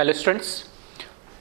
Hello students,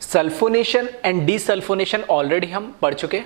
sulphonation and desulphonation already हम पढ़ चुके हैं।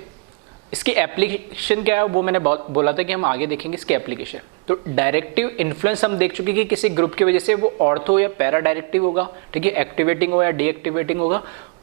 इसकी एप्लीकेशन क्या है वो मैंने बोला था कि हम आगे देखेंगे इसकी एप्लीकेशन। तो डायरेक्टिव इन्फ्लुएंस हम देख चुके कि किसी ग्रुप की वजह से वो ऑर्थो या पैरा डायरेक्टिव होगा, ठीक है, एक्टिवेटिंग हो या डीएक्टिवेटिंग होगा,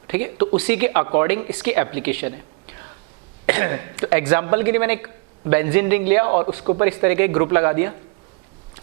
ठीक है। तो उसी के अकॉर्डिंग इसकी एप्लीकेशन है। तो एग्जाम्पल के लिए मैंने एक बेंजीन रिंग लिया और उसके ऊपर इस तरह का एक ग्रुप लगा दिया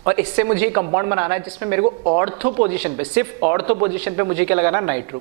और इससे मुझे एक कंपाउंड बनाना है जिसमें मेरे को ऑर्थो पोजीशन पे, सिर्फ ऑर्थो पोजीशन पे मुझे क्या लगाना, नाइट्रो।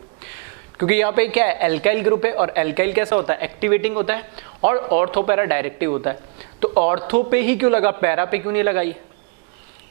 क्योंकि यहाँ पे क्या है, एल्काइल ग्रुप है और एल्काइल कैसा होता है, एक्टिवेटिंग होता है और ऑर्थो पैरा डायरेक्टिव होता है। तो ऑर्थो पे ही क्यों लगा, पैरा पे क्यों नहीं लगाई,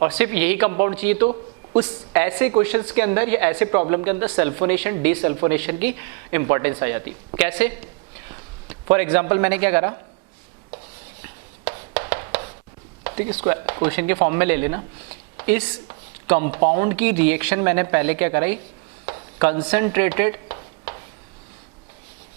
और सिर्फ यही कंपाउंड चाहिए। तो उस ऐसे क्वेश्चंस के अंदर या ऐसे प्रॉब्लम के अंदर सल्फोनेशन डीसल्फोनेशन की इंपॉर्टेंस आ जाती है। कैसे, फॉर एग्जाम्पल मैंने क्या करा, ठीक है, इसको क्वेश्चन के फॉर्म में ले लेना। इस कंपाउंड की रिएक्शन मैंने पहले क्या कराई, कंसंट्रेटेड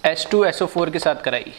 H2SO4 के साथ कराई,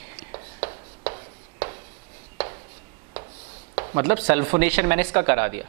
मतलब सल्फोनेशन मैंने इसका करा दिया।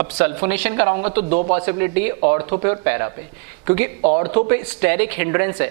अब सल्फोनेशन कराऊंगा तो दो पॉसिबिलिटी है, ऑर्थो पे और पैरा पे। क्योंकि ऑर्थो पे स्टेरिक हिंड्रेंस है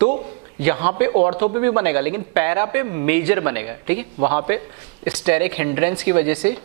तो यहाँ पे ऑर्थो पे भी बनेगा लेकिन पैरा पे मेजर बनेगा, ठीक है। वहां पे स्टेरिक हिंड्रेंस की वजह से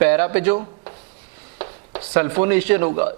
पैरा पे जो सल्फोनेशन होगा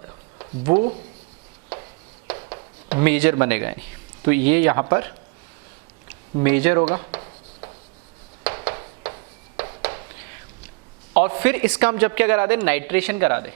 वो मेजर बनेगा, तो ये यहाँ पर मेजर होगा। और फिर इसका हम जब क्या करा दे, नाइट्रेशन करा दे,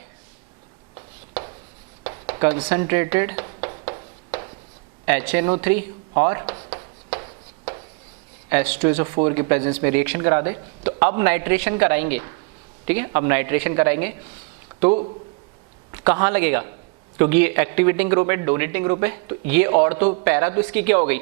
कंसंट्रेटेड HNO3 और H2SO4 की प्रेजेंस में रिएक्शन करा दे। तो अब नाइट्रेशन कराएंगे, ठीक है, अब नाइट्रेशन कराएंगे तो कहाँ लगेगा, क्योंकि ये एक्टिवेटिंग ग्रुप है, डोनेटिंग ग्रुप है, तो ये और तो पैरा तो इसकी क्या हो गई,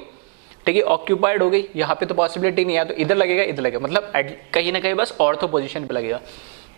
ठीक है, ऑक्यूपाइड हो गई। यहाँ पे तो पॉसिबिलिटी नहीं है, तो इधर लगेगा, इधर लगेगा, मतलब कहीं ना कहीं बस ऑर्थो पोजीशन पे लगेगा।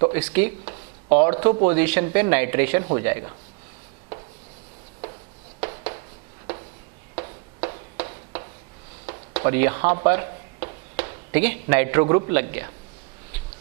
तो इसकी ऑर्थो पोजीशन पे नाइट्रेशन हो जाएगा। और यहाँ पर, ठीक है, नाइट्रो ग्रुप लग गया।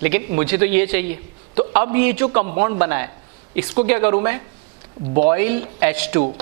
लेकिन मुझे तो ये चाहिए, तो अब ये जो कंपाउंड बना है इसको क्या करूं मैं, बॉयल H2,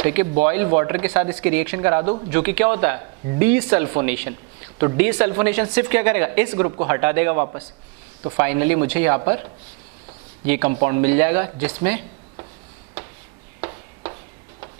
ठीक है, बॉयल वाटर के साथ इसकी रिएक्शन करा दो, जो कि क्या होता है, डीसल्फोनेशन। तो डीसल्फोनेशन सिर्फ क्या करेगा, इस ग्रुप को हटा देगा वापस। तो फाइनली मुझे यहाँ पर ये कंपाउंड मिल जाएगा जिसमें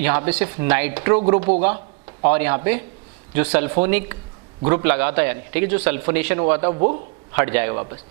यहाँ पे सिर्फ नाइट्रो ग्रुप होगा और यहाँ पे जो सल्फोनिक ग्रुप लगा था, यानी ठीक है, जो सल्फोनेशन हुआ था वो हट जाएगा वापस।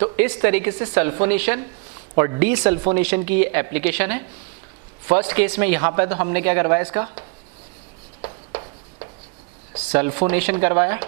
तो इस तरीके से सल्फोनेशन और डीसल्फोनेशन की ये एप्लीकेशन है। फर्स्ट केस में यहाँ पे तो हमने क्या करवाया, इसका सल्फोनेशन करवाया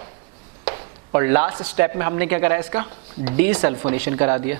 और लास्ट स्टेप में हमने क्या कराया, इसका डीसल्फोनेशन करा दिया।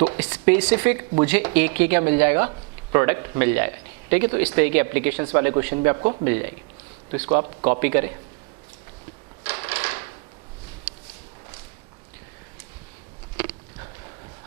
तो स्पेसिफिक मुझे एक ही क्या मिल जाएगा, प्रोडक्ट मिल जाएगा, ठीक है। तो इस तरह के एप्लीकेशंस वाले क्वेश्चन भी आपको मिल जाएंगे, तो इसको आप कॉपी करें।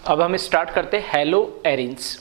अब हम स्टार्ट करते हैं हेलो एरिन्स,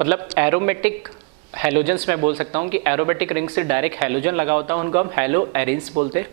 मतलब एरोमेटिक हेलोजन्स। मैं बोल सकता हूँ कि एरोमेटिक रिंग से डायरेक्ट हेलोजन लगा होता है, उनको हम हेलो एरिन्स बोलते हैं।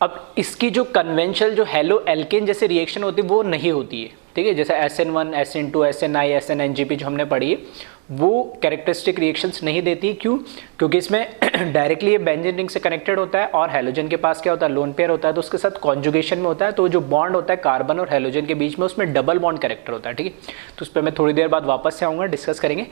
अब इसकी जो कन्वेंशनल जो हेलो एल्केन जैसे रिएक्शन होती है वो नहीं होती है, ठीक है, जैसे SN1, SN2, SNI, SNNGP जो हमने पढ़ी है वो कैरेक्टरिस्टिक रिएक्शंस नहीं देती। क्यों, क्योंकि इसमें डायरेक्टली ये बेंजीन रिंग से कनेक्टेड होता है और हेलोजन के पास क्या होता है, लोन पेयर होता है, तो उसके साथ कॉन्जुगेशन में होता है। तो जो बॉन्ड होता है कार्बन और हेलोजन के बीच में, उसमें डबल बॉन्ड कैरेक्टर होता है, ठीक है। तो उस पर मैं थोड़ी देर बाद वापस से आऊँगा, डिस्कस करेंगे।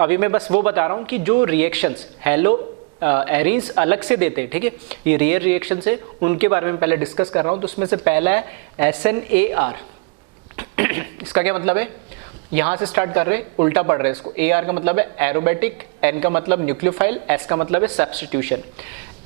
अभी मैं बस वो बता रहा हूँ कि जो रिएक्शंस हेलो एरिन्स अलग से देते हैं, ठीक है, ये रेयर रिएक्शन है, उनके बारे में पहले डिस्कस कर रहा हूँ। तो उसमें से पहला है SNAR। इसका क्या मतलब है, यहां से स्टार्ट कर रहे हैं, उल्टा पढ़ रहे हैं इसको। AR का मतलब है एरोमेटिक, N का मतलब न्यूक्लियोफाइल, S का मतलब है substitution.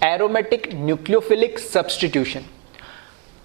Aromatic nucleophilic substitution,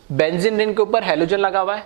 benzene ring के ऊपर हेलोजन लगा हुआ है,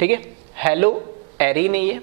ठीक है, हेलो एरीन है ये।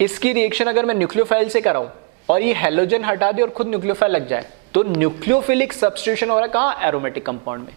इसकी रिएक्शन अगर मैं न्यूक्लियोफाइल से कराऊं और ये हेलोजन हटा दे और खुद न्यूक्लियोफाइल लग जाए, तो न्यूक्लियोफिलिक सब्स्टिट्यूशन हो रहा है कहाँ, एरोमेटिक कंपाउंड में।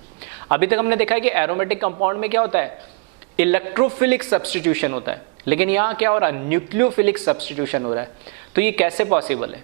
अभी तक हमने देखा है कि एरोमेटिक कंपाउंड में क्या होता है, इलेक्ट्रोफिलिक सब्स्टिट्यूशन होता है, लेकिन यहाँ क्या हो रहा है, न्यूक्लियोफिलिक सब्स्टिट्यूशन हो रहा है। तो ये कैसे पॉसिबल है,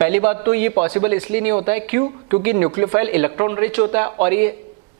पहली बात तो ये पॉसिबल इसलिए नहीं होता है, क्यों, क्योंकि न्यूक्लियोफाइल इलेक्ट्रॉन रिच होता है और ये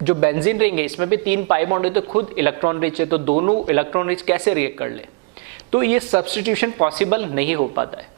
जो बेंजीन रिंग है इसमें भी 3 पाई बॉन्ड है तो खुद इलेक्ट्रॉन रिच है, तो दोनों इलेक्ट्रॉन रिच कैसे रिएक्ट कर ले, तो ये सब्स्टिट्यूशन पॉसिबल नहीं हो पाता है।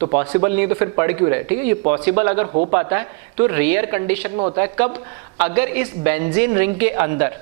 तो पॉसिबल नहीं है तो फिर पढ़ क्यों रहे, ठीक है। ये पॉसिबल अगर हो पाता है तो रेयर कंडीशन में होता है, कब, अगर इस बेंजीन रिंग के अंदर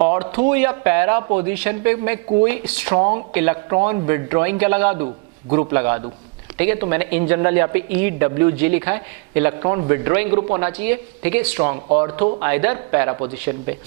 ऑर्थो या पैरा पोजीशन पे मैं कोई स्ट्रॉन्ग इलेक्ट्रॉन विड्रॉइंग क्या लगा दूं, ग्रुप लगा दूं, ठीक है। तो मैंने इन जनरल यहाँ पे EWG लिखा है, इलेक्ट्रॉन विड्रॉइंग ग्रुप होना चाहिए, ठीक है, strong ortho either para position पे।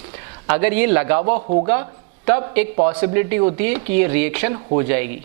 अगर ये लगा हुआ होगा तब एक पॉसिबिलिटी होती है कि ये रिएक्शन हो जाएगी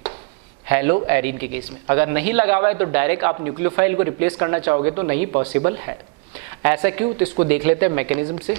हेलो एरीन के केस में। अगर नहीं लगा हुआ है तो डायरेक्ट आप न्यूक्लियोफाइल को रिप्लेस करना चाहोगे तो नहीं पॉसिबल है। ऐसा क्यों, तो इसको देख लेते हैं मैकेनिज्म से।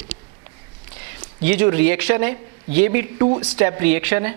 ये जो रिएक्शन है ये भी 2 स्टेप रिएक्शन है,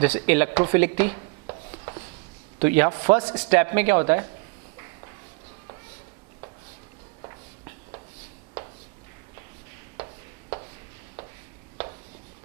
जैसे इलेक्ट्रोफिलिक थी, तो यहां फर्स्ट स्टेप में क्या होता है,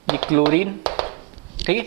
ये क्लोरीन, ठीक है,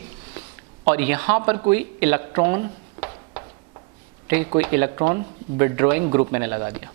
और यहां पर कोई इलेक्ट्रॉन, ठीक है, कोई इलेक्ट्रॉन विड्रॉइंग ग्रुप मैंने लगा दिया।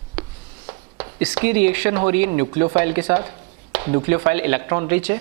इसकी रिएक्शन हो रही है न्यूक्लियोफाइल के साथ, न्यूक्लियोफाइल इलेक्ट्रॉन रिच है,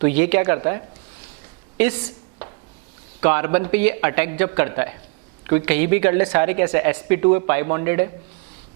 तो ये क्या करता है, इस कार्बन पे ये अटैक जब करता है, कोई कहीं भी कर ले, सारे कैसे sp2 है, पाई बॉन्डेड है,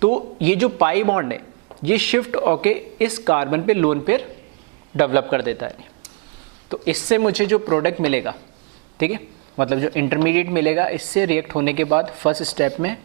तो ये जो पाई बॉन्ड है ये शिफ्ट होके इस कार्बन पे लोन पेयर डेवलप कर देता है। तो इससे मुझे जो प्रोडक्ट मिलेगा, ठीक है, मतलब जो इंटरमीडिएट मिलेगा, इससे रिएक्ट होने के बाद फर्स्ट स्टेप में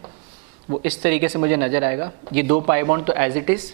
वो इस तरीके से मुझे नज़र आएगा। ये 2 पाई बॉन्ड तो एज इट इज़,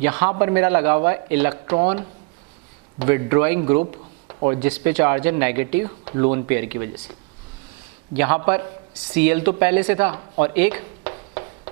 यहाँ पर मेरा लगा हुआ है इलेक्ट्रॉन विड्रॉइंग ग्रुप, और जिस पे चार्ज है नेगेटिव लोन पेयर की वजह से। यहाँ पर Cl तो पहले से था और एक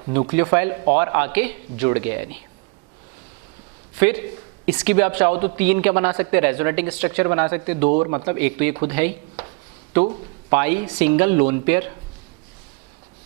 न्यूक्लियोफाइल और आके जुड़ गया है। नहीं, फिर इसकी भी आप चाहो तो 3 क्या बना सकते हैं, रेजोनेटिंग स्ट्रक्चर बना सकते हैं, 2 और, मतलब एक तो ये खुद है ही, तो पाई सिंगल लोन पेयर,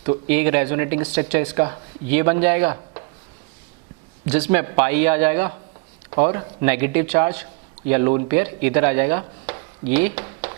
तो एक रेजोनेटिंग स्ट्रक्चर इसका ये बन जाएगा, जिसमें पाई आ जाएगा और नेगेटिव चार्ज या लोन पेयर इधर आ जाएगा। ये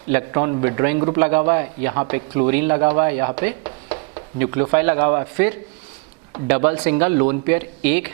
इलेक्ट्रॉन विड्रॉइंग ग्रुप लगा हुआ है, यहाँ पे क्लोरीन लगा हुआ है, यहाँ पे न्यूक्लियोफाइल लगा हुआ है, फिर डबल सिंगल लोन पेयर, एक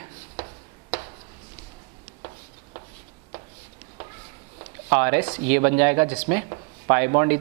RS ये बन जाएगा, जिसमें पाई बॉन्ड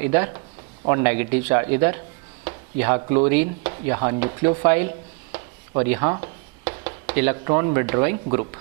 इधर और नेगेटिव चार्ज इधर, यहाँ क्लोरीन, यहाँ न्यूक्लियोफाइल और यहाँ इलेक्ट्रॉन विड्रॉइंग ग्रुप,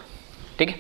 ठीक है।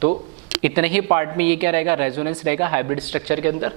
तो इतने ही पार्ट में ये क्या रहेगा, रेजोनेंस रहेगा हाइब्रिड स्ट्रक्चर के अंदर,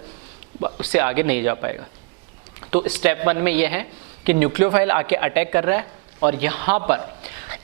उससे आगे नहीं जा पाएगा। तो स्टेप 1 में ये है कि न्यूक्लियोफाइल आके अटैक कर रहा है, और यहाँ पर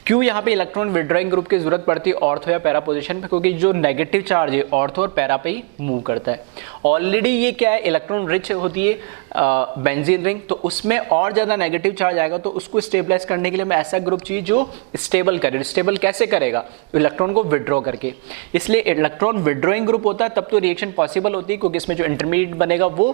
क्यों यहाँ पे इलेक्ट्रॉन विड्रॉइंग ग्रुप की जरूरत पड़ती है ऑर्थो या पैरा पोजीशन पे, क्योंकि जो नेगेटिव चार्ज है ऑर्थो और पैरा पे ही मूव करता है। ऑलरेडी ये क्या है, इलेक्ट्रॉन रिच होती है बेंजीन रिंग, तो उसमें और ज़्यादा नेगेटिव चार्ज आएगा, तो उसको स्टेबलाइज करने के लिए हमें ऐसा ग्रुप चाहिए जो स्टेबल करे। स्टेबल कैसे करेगा, इलेक्ट्रॉन को विड्रॉ करके। इसलिए इलेक्ट्रॉन विड्रॉइंग ग्रुप होता है तब तो रिएक्शन पॉसिबल होती है, क्योंकि इसमें जो इंटरमीडिएट बनेगा वो,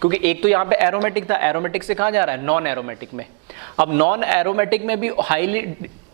क्योंकि एक तो यहाँ पे एरोमेटिक था, एरोमेटिक से कहाँ जा रहा है, नॉन एरोमेटिक में। अब नॉन एरोमेटिक में भी हाईली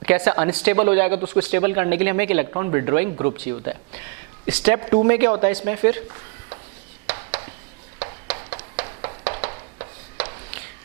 कैसे अनस्टेबल हो जाएगा, तो उसको स्टेबल करने के लिए हमें एक इलेक्ट्रॉन विड्रॉइंग ग्रुप चाहिए होता है। स्टेप 2 में क्या होता है, इसमें फिर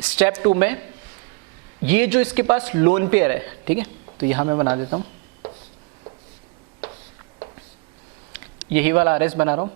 स्टेप 2 में ये जो इसके पास लोन पेयर है, ठीक है, तो यहां मैं बना देता हूं, यही वाला RS बना रहा हूं,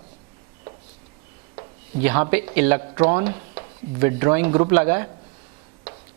यहाँ पे इलेक्ट्रॉन विड्रॉइंग ग्रुप लगा है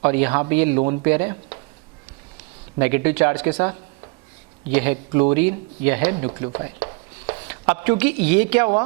और यहाँ पे ये लोन पेयर है नेगेटिव चार्ज के साथ, यह है क्लोरीन, यह है न्यूक्लियोफाइल। अब क्योंकि ये क्या हुआ,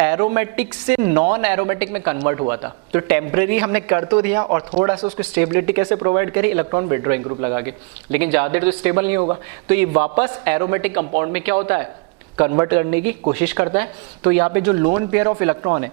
एरोमेटिक से नॉन एरोमेटिक में कन्वर्ट हुआ था, तो टेम्परेरी हमने कर तो दिया और थोड़ा सा उसको स्टेबिलिटी कैसे प्रोवाइड करी, इलेक्ट्रॉन विड्रॉइंग ग्रुप लगा के, लेकिन ज़्यादा देर तो स्टेबल नहीं होगा, तो ये वापस एरोमेटिक कंपाउंड में क्या होता है, कन्वर्ट करने की कोशिश करता है। तो यहाँ पे जो लोन पेयर ऑफ इलेक्ट्रॉन है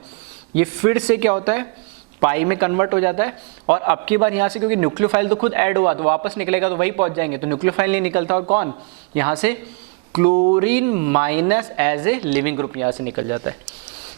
ये फिर से क्या होता है, पाई में कन्वर्ट हो जाता है, और अब की बार यहाँ से क्योंकि न्यूक्लियोफाइल तो खुद ऐड हुआ तो वापस निकलेगा तो वही पहुँच जाएंगे, तो न्यूक्लियोफाइल नहीं निकलता, और कौन, यहाँ से chlorine minus as a leaving group यहाँ से निकल जाता है।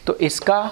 तो इसका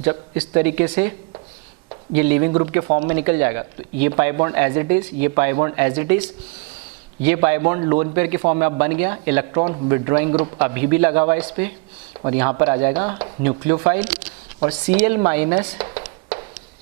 जब इस तरीके से ये लिविंग ग्रुप के फॉर्म में निकल जाएगा, तो ये pi bond as it is, ये pi bond as it is, ये पाई बॉन्ड लोन पेयर के फॉर्म में अब बन गया, इलेक्ट्रॉन विड्रॉइंग ग्रुप अभी भी लगा हुआ है इस पर, और यहाँ पर आ जाएगा न्यूक्लियोफाइल, और Cl minus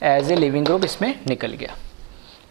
as a leaving group इसमें निकल गया,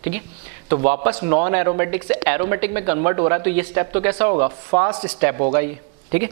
ठीक है। तो वापस नॉन एरोमेटिक से एरोमेटिक में कन्वर्ट हो रहा है, तो ये स्टेप तो कैसा होगा, फास्ट स्टेप होगा ये, ठीक है।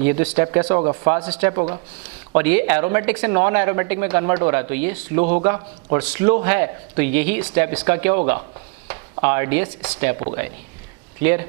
ये तो स्टेप कैसा होगा, फास्ट स्टेप होगा। और ये एरोमेटिक से नॉन एरोमेटिक में कन्वर्ट हो रहा है तो ये स्लो होगा, और स्लो है तो यही स्टेप इसका क्या होगा, आरडीएस स्टेप होगा, यानी क्लियर।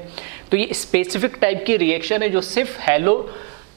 तो ये स्पेसिफिक टाइप की रिएक्शन है जो सिर्फ हेलो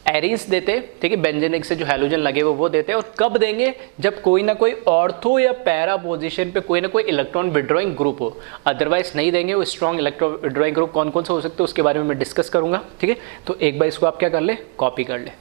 एरिन्स देते, ठीक है, बेंजेनिक से जो हेलोजन लगे हुए वो देते हैं। और कब देंगे, जब कोई ना कोई ऑर्थो या पैरा पोजीशन पे कोई ना कोई इलेक्ट्रॉन विड्रॉइंग ग्रुप हो, अदरवाइज नहीं देंगे। वो स्ट्रॉन्ग इलेक्ट्रॉन विड्रॉइंग ग्रुप कौन कौन से हो सकते हैं उसके बारे में मैं डिस्कस करूंगा, ठीक है। तो एक बार इसको आप क्या कर ले, कॉपी कर ले।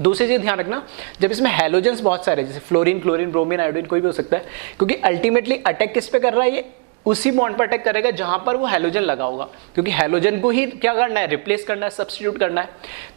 दूसरी चीज ध्यान रखना, जब इसमें हेलोजेंस बहुत सारे, जैसे फ्लोरीन, क्लोरीन, ब्रोमीन, आयोडीन, कोई भी हो सकता है, क्योंकि अल्टीमेटली अटैक किस पे कर रहा है, ये उसी बॉन्ड पर अटैक करेगा जहां पर वो हेलोजन लगा होगा, क्योंकि हेलोजन को ही क्या करना है, रिप्लेस करना है, सब्स्टिट्यूट करना है।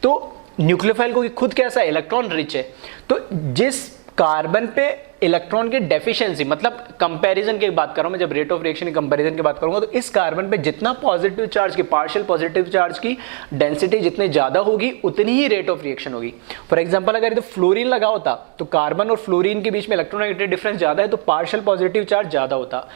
तो न्यूक्लियोफाइल को खुद कैसा इलेक्ट्रॉन रिच है, तो जिस कार्बन पे इलेक्ट्रॉन की डेफिशिएंसी, मतलब कंपैरिजन की बात कर रहा हूं मैं, जब रेट ऑफ रिएक्शन की कंपैरिजन की बात करूंगा, तो इस कार्बन पे जितना पॉजिटिव चार्ज की, पार्शियल पॉजिटिव चार्ज की डेंसिटी जितनी ज्यादा होगी उतनी ही रेट ऑफ रिएक्शन होगी। फॉर एग्जांपल अगर तो फ्लोरीन लगा होता तो कार्बन और फ्लोरीन के बीच में इलेक्ट्रोनेगेटिव डिफरेंस ज्यादा है तो पार्शियल पॉजिटिव चार्ज ज्यादा होता,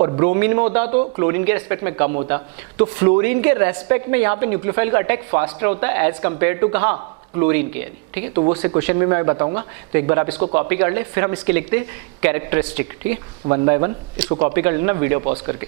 और ब्रोमीन में होता तो क्लोरीन के रेस्पेक्ट में कम होता। तो फ्लोरीन के रेस्पेक्ट में यहाँ पे न्यूक्लियोफाइल का अटैक फास्टर होता है एज कंपेयर टू कहाँ, क्लोरीन के, यानी ठीक है। तो वो से क्वेश्चन में मैं बताऊंगा, तो एक बार आप इसको कॉपी कर ले, फिर हम इसके लिखते हैं कैरेक्टरिस्टिक, ठीक है, 1 बाय 1 इसको कॉपी कर लेना वीडियो पॉज करके।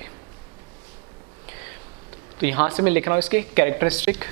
तो यहां से मैं लिख रहा हूं इसके कैरेक्टरिस्टिक।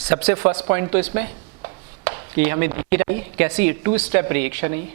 सबसे फर्स्ट पॉइंट तो इसमें कि हमें दिख रही है कैसी है, 2 स्टेप रिएक्शन है।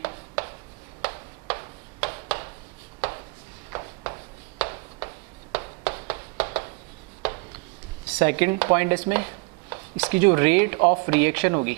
सेकंड पॉइंट इसमें इसकी जो रेट ऑफ रिएक्शन होगी,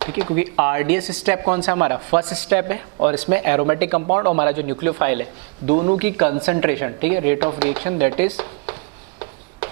ठीक है, क्योंकि आरडीएस स्टेप कौन सा हमारा फर्स्ट स्टेप है, और इसमें एरोमेटिक कंपाउंड और हमारा जो न्यूक्लियोफाइल है दोनों की कंसंट्रेशन, ठीक है, rate of reaction that is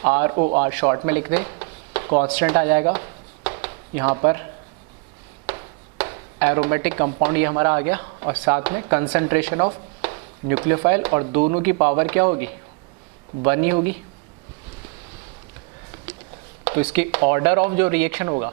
ROR short में लिख दे, कांस्टेंट आ जाएगा यहाँ पर, एरोमेटिक कंपाउंड ये हमारा आ गया, और साथ में कंसंट्रेशन ऑफ न्यूक्लियोफाइल, और दोनों की पावर क्या होगी, 1 ही होगी। तो इसकी ऑर्डर ऑफ जो रिएक्शन होगा,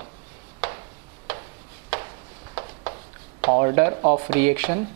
order of reaction,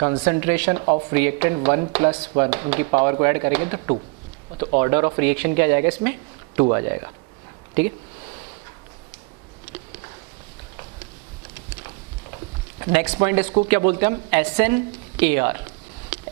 concentration of reactant 1 + 1, उनकी पावर को ऐड करेंगे तो 2, तो ऑर्डर ऑफ रिएक्शन क्या आ जाएगा, इसमें 2 आ जाएगा, ठीक है। नेक्स्ट पॉइंट इसको क्या बोलते हैं हम, SNAR।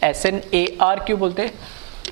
SNAR क्यों बोलते हैं,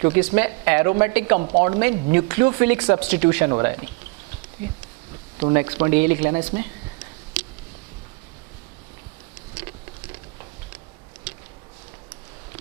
क्योंकि इसमें एरोमेटिक कंपाउंड में न्यूक्लियोफिलिक सब्स्टिट्यूशन हो रहा है, ठीक है। तो नेक्स्ट पॉइंट ये लिख लेना इसमें।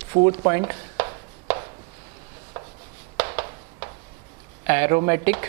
Fourth point, aromatic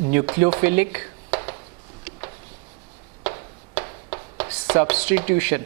nucleophilic substitution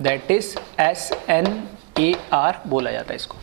that is SNAR बोला जाता है इसको।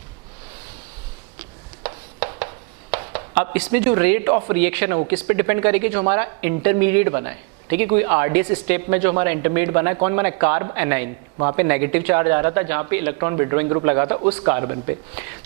अब इसमें जो रेट ऑफ रिएक्शन है वो किस पे डिपेंड करेगी, जो हमारा इंटरमीडिएट बना है, ठीक है। कोई आरडीएस स्टेप में जो हमारा इंटरमीडिएट बना है, कौन बना है, कार्ब एनाइन, वहाँ पे नेगेटिव चार्ज आ रहा था जहाँ पे इलेक्ट्रॉन विड्रॉइंग ग्रुप लगा था उस कार्बन पे।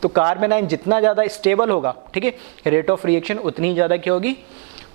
तो कार्ब एनाइन जितना ज़्यादा स्टेबल होगा, ठीक है, रेट ऑफ रिएक्शन उतनी ज़्यादा क्या होगी,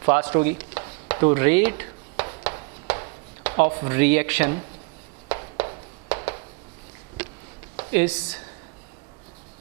फास्ट होगी। तो rate of reaction is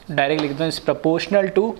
direct लिख दो, is proportional to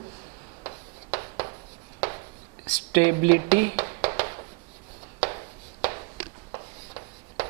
stability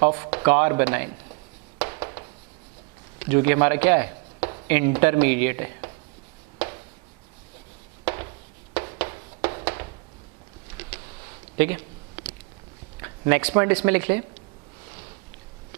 of carbanion, जो कि हमारा क्या है, इंटरमीडिएट है। ठीक है, नेक्स्ट पॉइंट इसमें लिख ले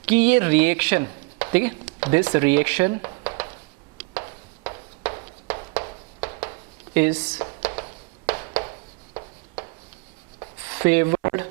कि ये रिएक्शन, ठीक है, this reaction is favored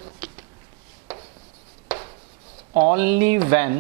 only when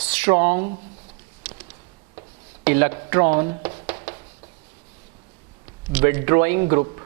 strong electron withdrawing group,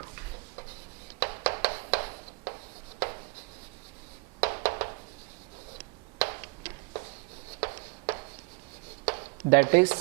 that is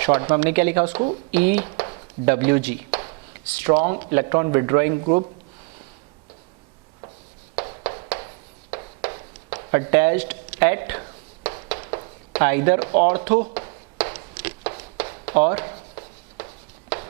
short में हमने क्या लिखा उसको, EWG, strong electron withdrawing group attached eight either ortho और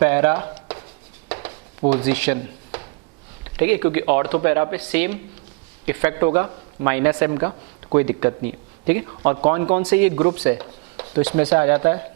पैरा पोजिशन, ठीक है, क्योंकि ऑर्थो पैरा पे सेम इफेक्ट होगा -m का, तो कोई दिक्कत नहीं है, ठीक है। और कौन कौन से ये ग्रुप्स है, तो इसमें से आ जाता है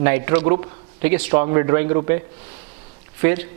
नाइट्रो ग्रुप, ठीक है, स्ट्रॉन्ग विड्रॉइंग ग्रुप है, फिर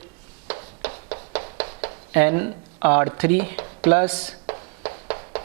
NR3 प्लस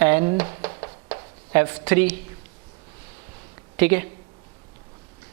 NF3, ठीक है,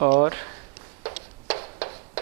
और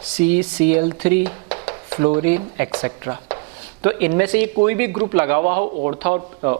CCl3, फ्लोरीन एक्सेट्रा। तो इनमें से ये कोई भी ग्रुप लगा हुआ हो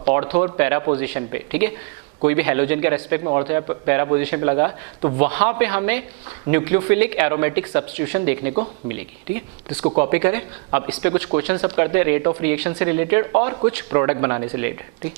ऑर्थो और पैरा पोजिशन पे, ठीक है, कोई भी हैलोजन के रेस्पेक्ट में ऑर्थो या पैरा पोजिशन पे लगा, तो वहाँ पे हमें न्यूक्लियोफिलिक एरोमेटिक सब्स्टिट्यूशन देखने को मिलेगी, ठीक है। तो इसको कॉपी करें। अब इस पे कुछ क्वेश्चन सब करते हैं रेट ऑफ रिएक्शन से रिलेटेड और कुछ प्रोडक्ट बनाने से रिलेटेड, ठीक।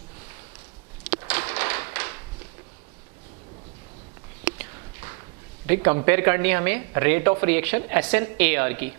ठीक, कंपेयर करनी है हमें रेट ऑफ रिएक्शन SNAR की।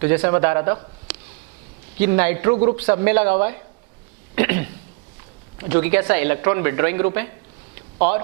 तो जैसे मैं बता रहा था कि नाइट्रो ग्रुप सब में लगा हुआ है जो कि कैसा है, इलेक्ट्रॉन विड्रॉइंग ग्रुप है, और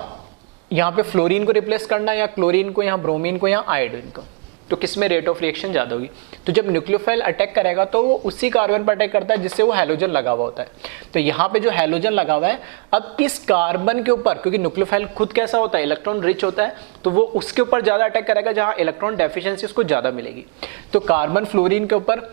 यहाँ पे फ्लोरीन को रिप्लेस करना, या क्लोरीन को, यहाँ ब्रोमीन को, यहाँ आयोडीन को, तो किस में रेट ऑफ रिएक्शन ज़्यादा होगी। तो जब न्यूक्लियोफाइल अटैक करेगा तो वो उसी कार्बन पर अटैक करता है जिससे वो हैलोजन लगा हुआ होता है। तो यहाँ पे जो हैलोजन लगा हुआ है, अब इस कार्बन के ऊपर, क्योंकि न्यूक्लियोफाइल खुद कैसा होता है, इलेक्ट्रॉन रिच होता है, तो वो उसके ऊपर ज़्यादा अटैक करेगा जहाँ इलेक्ट्रॉन डेफिशिएंसी उसको ज़्यादा मिलेगी। तो कार्बन फ्लोरीन के ऊपर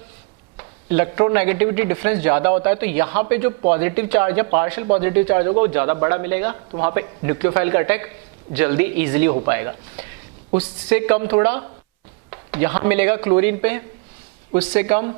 इलेक्ट्रोनेगेटिविटी डिफरेंस ज़्यादा होता है, तो यहाँ पे जो पॉजिटिव चार्ज या पार्शियल पॉजिटिव चार्ज होगा वो ज़्यादा बड़ा मिलेगा, तो वहाँ पे न्यूक्लियोफाइल का अटैक जल्दी ईजिली हो पाएगा। उससे कम थोड़ा यहाँ मिलेगा क्लोरीन पे, उससे कम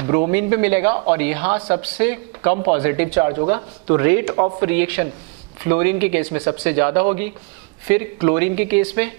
ब्रोमीन पे मिलेगा, और यहाँ सबसे कम पॉजिटिव चार्ज होगा। तो रेट ऑफ रिएक्शन फ्लोरीन के केस में सबसे ज़्यादा होगी, फिर क्लोरीन के केस में,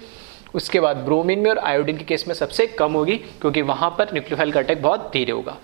उसके बाद ब्रोमीन में, और आयोडीन के केस में सबसे कम होगी, क्योंकि वहाँ पर न्यूक्लियोफाइल का अटैक बहुत धीरे होगा।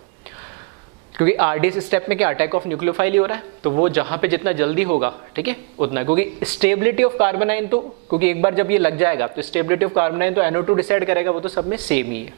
क्योंकि RDS स्टेप में क्या अटैक ऑफ न्यूक्लियोफाइल ही हो रहा है, तो वो जहाँ पे जितना जल्दी होगा, ठीक है, उतना, क्योंकि स्टेबिलिटी ऑफ कार्बन आयन, तो क्योंकि एक बार जब ये लग जाएगा तो स्टेबिलिटी ऑफ कार्बन आयन तो NO2 डिसाइड करेगा, वो तो सब में सेम ही है।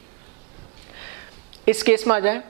इस केस में आ जाए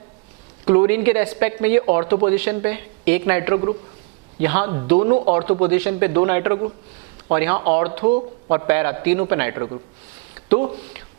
क्लोरीन के रेस्पेक्ट में, ये ऑर्थो पोजिशन पे एक नाइट्रो ग्रुप, यहाँ दोनों ऑर्थो पोजिशन पे दो नाइट्रो ग्रुप, और यहाँ ऑर्थो और पैरा तीनों पे नाइट्रो ग्रुप। तो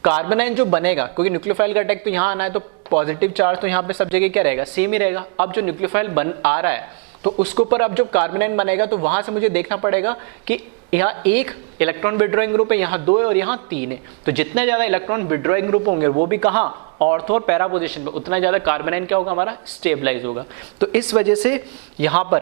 कार्बन आयन जो बनेगा, क्योंकि न्यूक्लियोफाइल का अटैक तो यहाँ आना है, तो पॉजिटिव चार्ज तो यहाँ पे सब जगह क्या रहेगा, सेम ही रहेगा। अब जो न्यूक्लियोफाइल बन आ रहा है, तो उसके ऊपर अब जो कार्बन आयन बनेगा, तो वहाँ से मुझे देखना पड़ेगा कि यहाँ एक इलेक्ट्रॉन विड्रॉइंग ग्रुप है, यहाँ दो है और यहाँ तीन है। तो जितने ज़्यादा इलेक्ट्रॉन विड्रॉइंग ग्रुप होंगे, वो भी कहाँ, ऑर्थो और पैरा पोजिशन पर, उतना ज़्यादा कार्बन आयन क्या होगा, हमारा स्टेबलाइज होगा। तो इस वजह से यहाँ पर,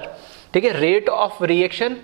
ठीक है, रेट ऑफ रिएक्शन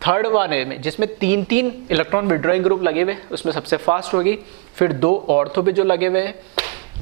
थर्ड वाले में, जिसमें तीन तीन इलेक्ट्रॉन विड्रॉइंग ग्रुप लगे हुए, उसमें सबसे फास्ट होगी, फिर दो ऑर्थो पे जो लगे हुए हैं,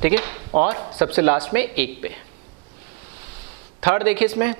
ठीक है, और सबसे लास्ट में एक पे। थर्ड देखिए,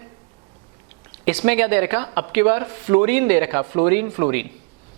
इसमें क्या दे रखा, अब की बार फ्लोरीन दे रखा, फ्लोरीन फ्लोरीन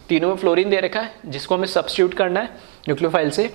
तीनों में फ्लोरीन दे रखा है, जिसको हमें सब्स्टिट्यूट करना है न्यूक्लियोफाइल से।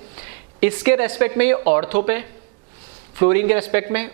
इसके रेस्पेक्ट में ये ऑर्थो पे, फ्लोरीन के रेस्पेक्ट में,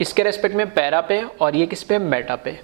इसके रेस्पेक्ट में पैरा पे, और ये किस पे, मेटा पे।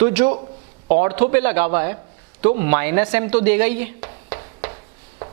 तो जो ऑर्थो पे लगा हुआ है, तो -m तो देगा ही,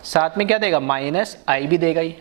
साथ में क्या देगा, -I भी देगा ही,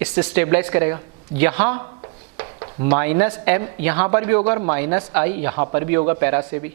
इससे स्टेबलाइज करेगा। यहाँ -m यहाँ पर भी होगा, और -I यहाँ पर भी होगा, पैरा से भी।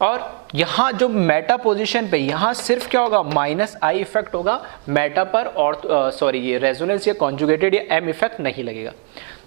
और यहाँ जो मेटा पोजीशन पे, यहाँ सिर्फ क्या होगा, -I इफेक्ट होगा मेटा पर, और ये रेजोनेंस या कॉन्जुगेटेड या M इफेक्ट नहीं लगेगा।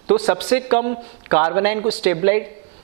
तो सबसे कम कार्बन आयन को स्टेबलाइज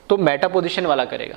तो मेटा पोजीशन वाला करेगा।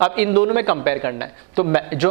अब इन दोनों में कंपेयर करना है, तो जो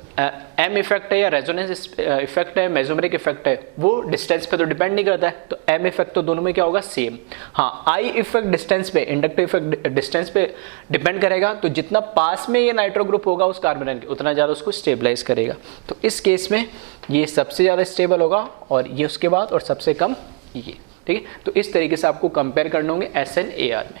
M इफेक्ट है या रेजोनेंस इफेक्ट है, मेसोमेरिक इफेक्ट है, वो डिस्टेंस पे तो डिपेंड नहीं करता है, तो M इफेक्ट तो दोनों में क्या होगा, सेम। हाँ, I इफेक्ट डिस्टेंस पे, इंडक्टिव इफेक्ट डिस्टेंस पे डिपेंड करेगा, तो जितना पास में ये नाइट्रो ग्रुप होगा उस कार्बन आयन के, उतना ज़्यादा उसको स्टेबलाइज करेगा। तो इस केस में ये सबसे ज़्यादा स्टेबल होगा, और ये उसके बाद, और सबसे कम ये, ठीक है। तो इस तरीके से आपको कंपेयर करने होंगे SNAR में।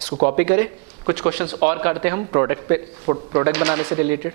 इसको कॉपी करें, कुछ क्वेश्चंस और करते हैं हम प्रोडक्ट पे, प्रोडक्ट बनाने से रिलेटेड।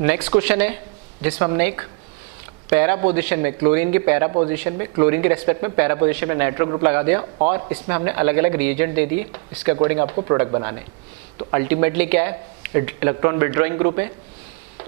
नेक्स्ट क्वेश्चन है जिसमें हमने एक पैरा पोजीशन में क्लोरीन की पैरा पोजीशन में क्लोरीन के रेस्पेक्ट में पैरा पोजीशन में नाइट्रो ग्रुप लगा दिया और इसमें हमने अलग अलग रिएजेंट दे दिए इसके अकॉर्डिंग आपको प्रोडक्ट बनाने। तो अल्टीमेटली क्या है, इलेक्ट्रॉन विड्रॉइंग ग्रुप है,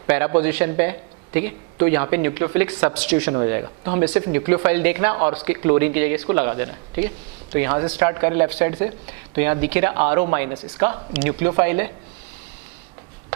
पैरा पोजीशन पे है, ठीक है। तो यहाँ पे न्यूक्लियोफिलिक सब्स्टिट्यूशन हो जाएगा। तो हमें सिर्फ न्यूक्लियोफाइल देखना और उसके क्लोरीन की जगह इसको लगा देना है, ठीक है। तो यहाँ से स्टार्ट करें लेफ्ट साइड से, तो यहाँ दिख रहा RO माइनस इसका न्यूक्लियोफाइल है।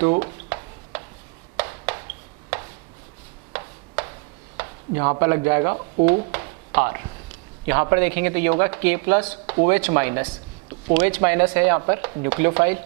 तो यहाँ पर लग जाएगा OR। यहाँ पर देखेंगे तो ये होगा K प्लस OH माइनस, तो OH माइनस है यहाँ पर न्यूक्लियोफाइल।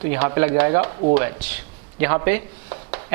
तो यहाँ पे लग जाएगा OH, यहाँ पे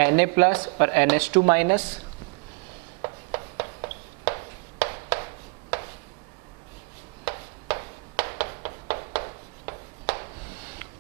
Na प्लस और NH2 माइनस,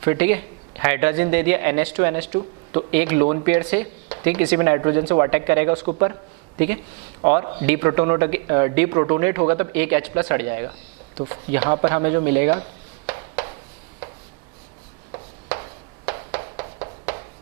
फिर ठीक है हाइड्रोजन दे दिया NH2 तो एक लोन पेयर से, ठीक, किसी भी नाइट्रोजन से वो अटैक करेगा उसके ऊपर, ठीक है, और डीप्रोटोनेट होगा तब एक H प्लस हट जाएगा। तो यहाँ पर हमें जो मिलेगा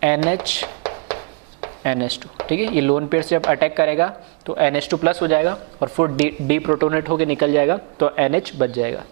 NH2, ठीक है, ये लोन पेयर से जब अटैक करेगा तो NH2 प्लस हो जाएगा और फिर डीप्रोटोनेट होकर निकल जाएगा तो NH बच जाएगा।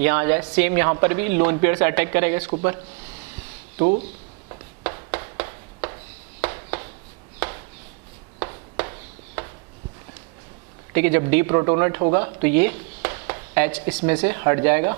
यहाँ आ जाए सेम, यहाँ पर भी लोन पेयर से अटैक करेगा इसके ऊपर, तो ठीक है, जब डीप्रोटोनेट होगा तो ये H इसमें से हट जाएगा,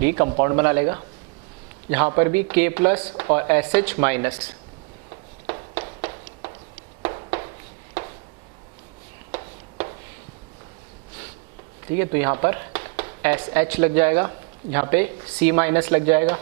ये कंपाउंड बना लेगा। यहाँ पर भी K प्लस और SH माइनस, ठीक है, तो यहाँ पर SH लग जाएगा, यहाँ पे C माइनस लग जाएगा,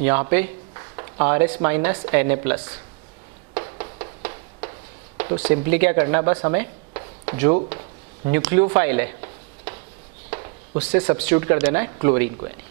यहाँ पे RS माइनस Na प्लस। तो सिंपली क्या करना है, बस हमें जो न्यूक्लियोफाइल है उससे सब्स्टिट्यूट कर देना है क्लोरीन को, यानी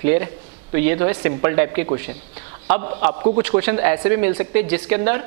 क्लियर है। तो ये तो है सिंपल टाइप के क्वेश्चन। अब आपको कुछ क्वेश्चन ऐसे भी मिल सकते हैं जिसके अंदर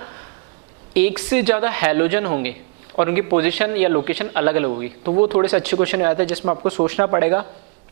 एक से ज़्यादा हैलोजन होंगे और उनकी पोजीशन या लोकेशन अलग अलग होगी, तो वो थोड़े से अच्छे क्वेश्चन आते हैं जिसमें आपको सोचना पड़ेगा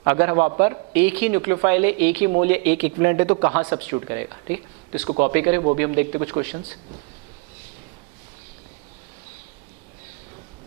अगर वहाँ पर एक ही न्यूक्लियोफाइल है, एक ही मोल या एक इक्विवेलेंट है तो कहाँ सब्स्टिट्यूट करेगा, ठीक। तो इसको कॉपी करें, वो भी हम देखते हैं कुछ क्वेश्चंस।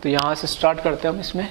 तो यहाँ से स्टार्ट करते हैं हम इसमें।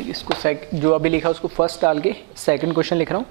इसको जो अभी लिखा उसको फर्स्ट डाल के सेकंड क्वेश्चन लिख रहा हूँ।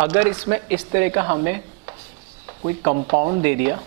अगर इसमें इस तरह का हमें कोई कंपाउंड दे दिया,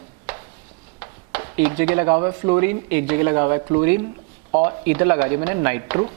एक जगह लगा हुआ है फ्लोरीन, एक जगह लगा हुआ है क्लोरीन और इधर लगा दिया मैंने नाइट्रो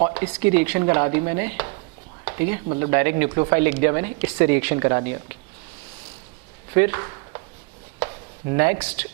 और इसकी रिएक्शन करा दी मैंने, ठीक है, मतलब डायरेक्ट न्यूक्लियोफाइल लिख दिया मैंने, इससे रिएक्शन करानी है आपकी। फिर नेक्स्ट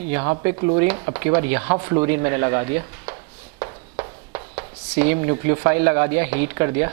यहाँ पे क्लोरीन, अब की बार यहाँ फ्लोरीन मैंने लगा दिया, सेम न्यूक्लियोफाइल लगा दिया, हीट कर दिया,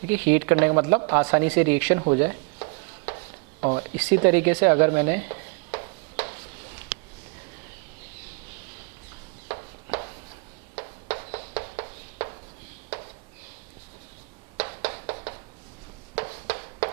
ठीक है। हीट करने का मतलब आसानी से रिएक्शन हो जाए। और इसी तरीके से अगर मैंने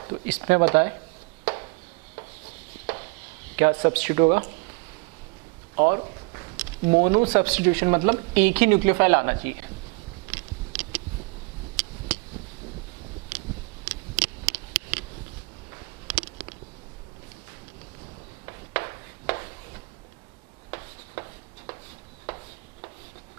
तो इसमें बताए क्या सब्स्टिट्यूट होगा, और मोनो सब्स्टिट्यूशन मतलब एक ही न्यूक्लियोफाइल आना चाहिए।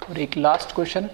और एक लास्ट क्वेश्चन,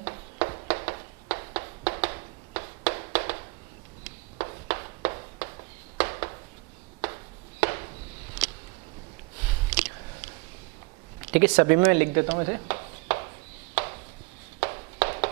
ठीक है, सभी में मैं लिख देता हूँ इसे,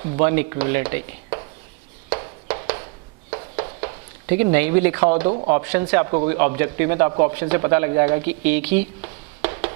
वन इक्विवेलेंट है, ठीक है। नहीं भी लिखा हो तो ऑप्शन से आपको, कोई ऑब्जेक्टिव में तो आपको ऑप्शन से पता लग जाएगा कि एक ही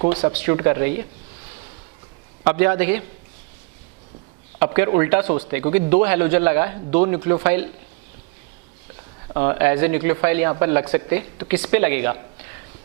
को सब्स्टिट्यूट कर रही है। अब यहाँ देखिए, अब क्या उल्टा सोचते हैं, क्योंकि दो हैलोजन लगा है, दो न्यूक्लियोफाइल एज ए न्यूक्लियोफाइल यहाँ पर लग सकते, तो किस पे लगेगा?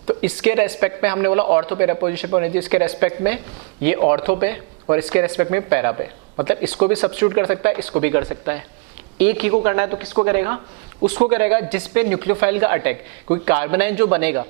तो इसके रेस्पेक्ट में हमने बोला ऑर्थो पैरा पोजीशन पे होनी चाहिए, इसके रेस्पेक्ट में ये ऑर्थो पे और इसके रेस्पेक्ट में पैरा पे, मतलब इसको भी सब्स्टिट्यूट कर सकता है, इसको भी कर सकता है। एक ही को करना है तो किसको करेगा? उसको करेगा जिस पे न्यूक्लियोफाइल का अटैक, क्योंकि कार्बोनाइन जो बनेगा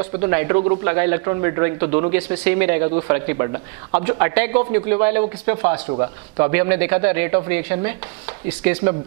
उस पर तो नाइट्रो ग्रुप लगा, इलेक्ट्रॉन विड्रॉइंग, तो दोनों केस में सेम ही रहेगा, तो कोई फर्क नहीं पड़ना। अब जो अटैक ऑफ न्यूक्लियोफाइल है वो किस पे फास्ट होगा? तो अभी हमने देखा था रेट ऑफ रिएक्शन में इस केस में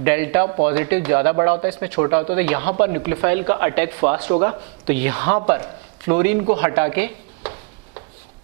डेल्टा पॉजिटिव ज़्यादा बड़ा होता है, इसमें छोटा होता है, तो यहाँ पर न्यूक्लियोफाइल का अटैक फास्ट होगा। तो यहाँ पर फ्लोरीन को हटा के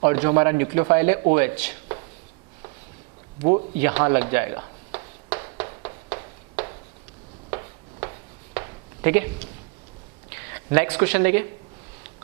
और जो हमारा न्यूक्लियोफाइल है OH वो यहाँ लग जाएगा, ठीक है। नेक्स्ट क्वेश्चन देखिए।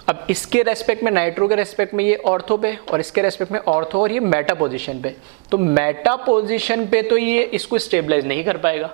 अब इसके रेस्पेक्ट में, नाइट्रो के रेस्पेक्ट में ये ऑर्थो पे और इसके रेस्पेक्ट में ऑर्थो और ये मेटा पोजीशन पे, तो मेटा पोजीशन पे तो ये इसको स्टेबलाइज नहीं कर पाएगा,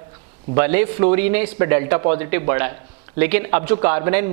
भले फ्लोरीन है इस पे डेल्टा पॉजिटिव बड़ा है, लेकिन अब जो कार्बोनाइन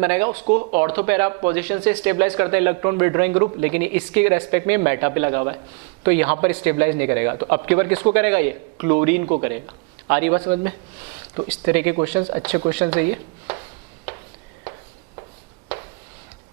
बनेगा उसको ऑर्थो पैरा पोजीशन से स्टेबलाइज करता है इलेक्ट्रॉन विड्रॉइंग ग्रुप, लेकिन ये इसके रेस्पेक्ट में मेटा पे लगा हुआ है, तो यहाँ पर स्टेबलाइज नहीं करेगा। तो अब की बार किसको करेगा? ये क्लोरीन को करेगा। आ रही बात समझ में? तो इस तरह के क्वेश्चंस अच्छे क्वेश्चन है ये।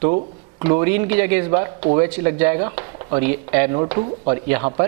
तो क्लोरीन की जगह इस बार OH लग जाएगा और ये NO2 और यहाँ पर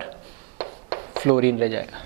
फ्लोरीन रह जाएगा।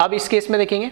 अब इस केस में देखेंगे,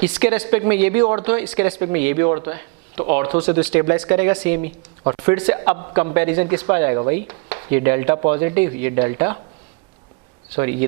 इसके रेस्पेक्ट में ये भी ऑर्थो है, इसके रेस्पेक्ट में ये भी ऑर्थो है, तो ऑर्थो से तो स्टेबलाइज करेगा सेम ही, और फिर से अब कंपैरिजन किस पर आ जाएगा? वही ये डेल्टा पॉजिटिव, ये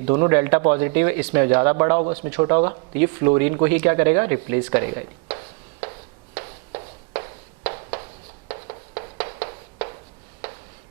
दोनों डेल्टा पॉजिटिव है, इसमें ज़्यादा बड़ा होगा, इसमें छोटा होगा, तो ये फ्लोरीन को ही क्या करेगा? रिप्लेस करेगा।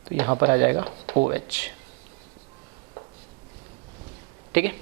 तो यहाँ पर आ जाएगा OH, ठीक है।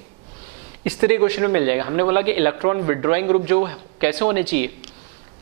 इस तरह क्वेश्चन में मिल जाएगा। हमने बोला कि इलेक्ट्रॉन विड्रॉइंग ग्रुप जो कैसे होने चाहिए,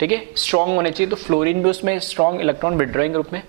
ठीक है, स्ट्रॉन्ग होने चाहिए, तो फ्लोरीन भी उसमें स्ट्रॉन्ग इलेक्ट्रॉन विड्रॉइंग ग्रुप में,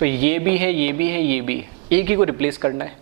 तो ये भी है, ये भी है, ये भी है, एक ही को रिप्लेस करना है।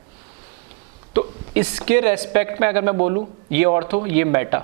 तो इसके रेस्पेक्ट में अगर मैं बोलूँ ये ऑर्थो, ये मेटा,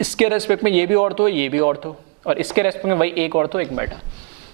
इसके रेस्पेक्ट में ये भी ऑर्थो, ये भी ऑर्थो, और इसके रेस्पेक्ट में वही एक ऑर्थो एक मेटा,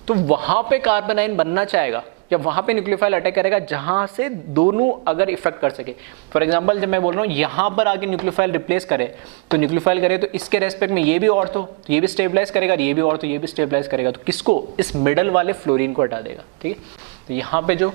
तो वहाँ पे कार्बोनाइन बनना चाहेगा या वहाँ पे न्यूक्लियोफाइल अटैक करेगा जहाँ से दोनों अगर इफेक्ट कर सके। फॉर एग्जांपल जब मैं बोल रहा हूँ यहाँ पर आके न्यूक्लियोफाइल रिप्लेस करे, तो न्यूक्लियोफाइल करे तो इसके रेस्पेक्ट में ये भी ऑर्थो, तो ये भी स्टेबलाइज करेगा, ये भी ऑर्थो, ये भी स्टेबलाइज करेगा, तो किसको? इस मिडल वाले फ्लोरीन को हटा देगा, ठीक है। तो यहाँ पे जो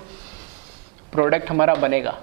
प्रोडक्ट हमारा बनेगा,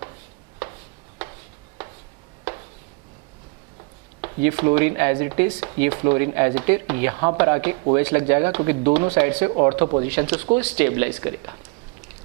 ये फ्लोरीन एज इट इज, ये फ्लोरीन एज इट इज, यहाँ पर आके OH लग जाएगा, क्योंकि दोनों साइड से ऑर्थो पोजीशन से उसको स्टेबलाइज करेगा,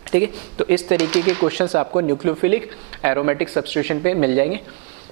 ठीक है। तो इस तरीके के क्वेश्चंस आपको न्यूक्लियोफिलिक एरोमेटिक सब्स्टिट्यूशन पे मिल जाएंगे,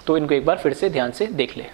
तो इनको एक बार फिर से ध्यान से देख लें।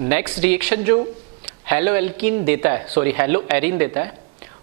नेक्स्ट रिएक्शन जो हेलो एल्कीन देता है, हेलो एरिन देता है,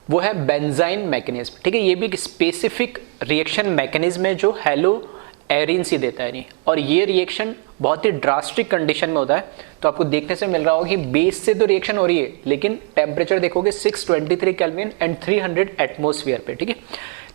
वो है बेंजाइन मैकेनिज्म, ठीक है। ये भी एक स्पेसिफिक रिएक्शन मैकेनिज्म है जो हेलो एरिन से देता है नहीं, और ये रिएक्शन बहुत ही ड्रास्टिक कंडीशन में होता है। तो आपको देखने से मिल रहा होगा कि बेस से तो रिएक्शन हो रही है, लेकिन टेम्परेचर देखोगे 623 केल्विन एंड 300 एटमॉस्फेयर पे, ठीक है।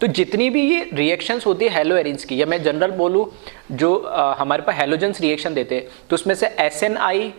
तो जितनी भी ये रिएक्शंस होती है हेलो एरिन्स की, या मैं जनरल बोलूँ जो हमारे पास हेलोजेंस रिएक्शन देते हैं, तो उसमें से SNI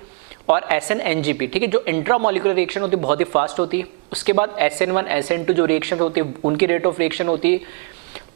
और SNNGP, ठीक है, जो इंट्रामोलिकुलर रिएक्शन होती है बहुत ही फास्ट होती है। उसके बाद SN1 SN2 जो रिएक्शन होती है उनकी रेट ऑफ रिएक्शन होती है,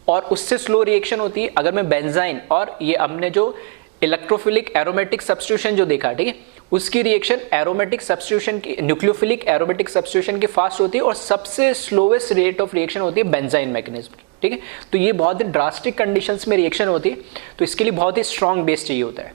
और उससे स्लो रिएक्शन होती है अगर मैं बेंजाइन और ये हमने जो इलेक्ट्रोफिलिक एरोमेटिक सब्स्टिट्यूशन जो देखा, ठीक है, उसकी रिएक्शन एरोमेटिक सब्स्टिट्यूशन की, न्यूक्लियोफिलिक एरोमेटिक सब्स्टिट्यूशन की फास्ट होती है, और सबसे स्लोवेस्ट रेट ऑफ रिएक्शन होती है बेंजाइन मैकेनिज्म, ठीक है। तो ये बहुत ही ड्रास्टिक कंडीशंस में रिएक्शन होती है, तो इसके लिए बहुत ही स्ट्रॉन्ग बेस चाहिए होता है।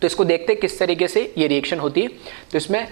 तो इसको देखते हैं किस तरीके से ये रिएक्शन होती है। तो इसमें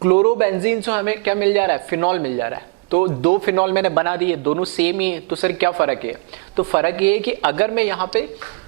क्लोरोबेंजीन से हमें क्या मिल जा रहा है? फिनॉल मिल जा रहा है। तो दो फिनॉल मैंने बना दिए, दोनों सेम ही है, तो सर क्या फ़र्क है? तो फ़र्क ये है कि अगर मैं यहाँ पे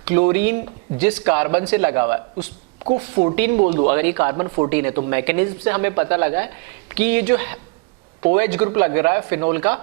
क्लोरीन जिस कार्बन से लगा हुआ है उसको 14 बोल दूँ, अगर ये कार्बन 14 है, तो मैकेनिज्म से हमें पता लगा है कि ये जो OH ग्रुप लग रहा है फिनॉल का,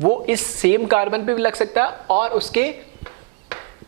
वो इस सेम कार्बन पे भी लग सकता है और उसके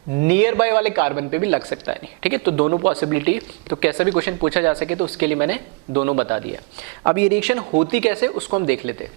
नियर बाय वाले कार्बन पे भी लग सकता है, नहीं, ठीक है। तो दोनों पॉसिबिलिटी, तो कैसा भी क्वेश्चन पूछा जा सके तो उसके लिए मैंने दोनों बता दिया। अब ये रिएक्शन होती कैसे उसको हम देख लेते हैं।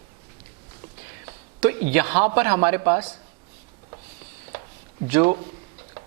तो यहां पर हमारे पास जो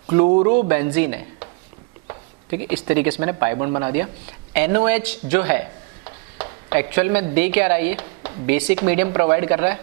क्लोरोबेंजीन है, ठीक है, इस तरीके से मैंने पाई बॉन्ड बना दिया। NOH जो है एक्चुअल में दे क्या रहा है, ये बेसिक मीडियम प्रोवाइड कर रहा है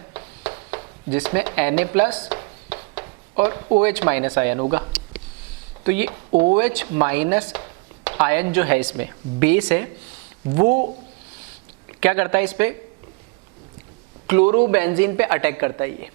जिसमें Na+ और OH माइनस आयन होगा। तो ये OH माइनस आयन जो है इसमें बेस है, वो क्या करता है, इस पे क्लोरोबेंजीन पे अटैक करता है ये।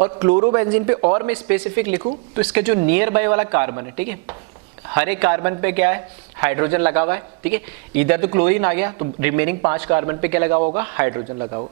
और क्लोरोबेंजीन पे और मैं स्पेसिफिक लिखूं तो इसका जो नियर बाय वाला कार्बन है, ठीक है, हर एक कार्बन पे क्या है, हाइड्रोजन लगा हुआ है, ठीक है। इधर तो क्लोरीन आ गया, तो रिमेनिंग 5 कार्बन पे क्या लगा होगा, हाइड्रोजन लगा होगा।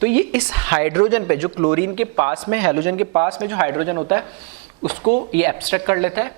तो ये इस हाइड्रोजन पे जो क्लोरीन के पास में, हैलोजन के पास में जो हाइड्रोजन होता है उसको ये एब्स्ट्रैक्ट कर लेता है।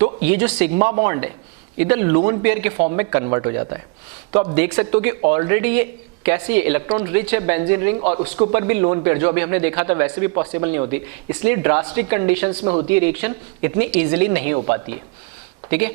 तो ये जो सिग्मा बॉन्ड है इधर लोन पेयर के फॉर्म में कन्वर्ट हो जाता है। तो आप देख सकते हो कि ऑलरेडी ये कैसी है, इलेक्ट्रॉन रिच है बेंजीन रिंग, और उसके ऊपर भी लोन पेयर जो अभी हमने देखा था वैसे भी पॉसिबल नहीं होती, इसलिए ड्रास्टिक कंडीशंस में होती है रिएक्शन, इतनी इजीली नहीं हो पाती है, ठीक है।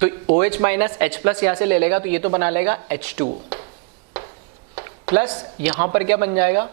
तो OH माइनस H प्लस यहां से ले लेगा तो ये तो बना लेगा H2O प्लस, यहां पर क्या बन जाएगा,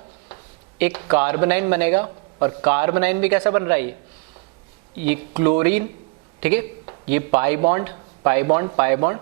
एक कार्बोनाइन बनेगा। और कार्बोनाइन भी कैसा बन रहा है, ये क्लोरीन, ठीक है, ये pi bond pi bond pi bond,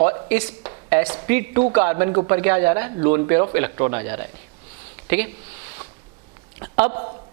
और इस sp2 कार्बन के ऊपर क्या आ जा रहा है, लोन पेयर ऑफ इलेक्ट्रॉन आ जा रहा है, ठीक है। अब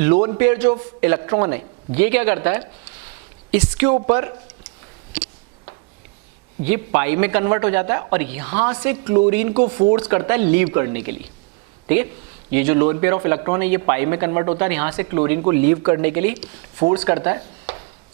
लोन पेयर जो इलेक्ट्रॉन है ये क्या करता है, इसके ऊपर ये पाई में कन्वर्ट हो जाता है और यहां से क्लोरीन को फोर्स करता है लीव करने के लिए, ठीक है। ये जो लोन पेयर ऑफ इलेक्ट्रॉन है ये पाई में कन्वर्ट होता है, यहां से क्लोरीन को लीव करने के लिए फोर्स करता है।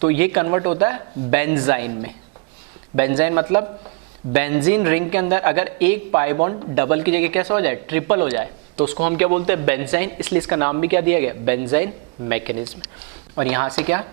तो ये कन्वर्ट होता है बेंजाइन में। बेंजाइन मतलब बेंजीन रिंग के अंदर अगर एक पाई बॉन्ड डबल की जगह कैसा हो जाए, ट्रिपल हो जाए, तो उसको हम क्या बोलते हैं, बेंजाइन। इसलिए इसका नाम भी क्या दिया गया, बेंजाइन मैकेनिज्म। और यहां से क्या,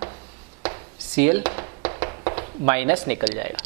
Cl माइनस निकल जाएगा।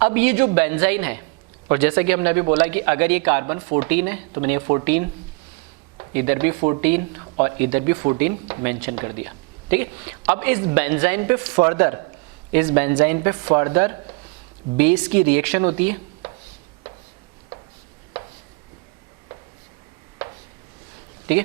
अब ये जो बेंजाइन है, और जैसा कि हमने अभी बोला कि अगर ये कार्बन 14 है तो मैंने ये 14, इधर भी 14 और इधर भी 14 मेंशन कर दिया, ठीक है। अब इस बेंजाइन पे फर्दर बेस की रिएक्शन होती है, ठीक है।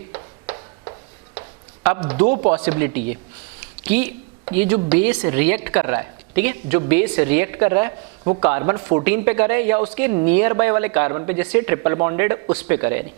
अब दो पॉसिबिलिटी है कि ये जो बेस रिएक्ट कर रहा है, ठीक है, जो बेस रिएक्ट कर रहा है वो कार्बन 14 पे करे या उसके नियर बाय वाले कार्बन पे, जैसे ट्रिपल बॉन्डेड उस पे करे नहीं।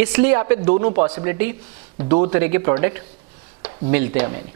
इसलिए यहाँ पे दोनों पॉसिबिलिटी, दो तरह के प्रोडक्ट मिलते हैं हमें।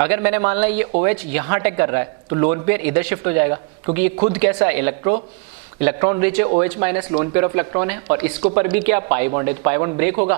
अगर मैंने मान लिया ये OH यहाँ अटैक कर रहा है तो लोन पेयर इधर शिफ्ट हो जाएगा, क्योंकि ये खुद कैसा है, इलेक्ट्रॉन रिच है, OH minus lone pair of electron है, और इसके ऊपर भी क्या, पाई बॉन्ड है, तो पाई बॉन्ड ब्रेक होगा।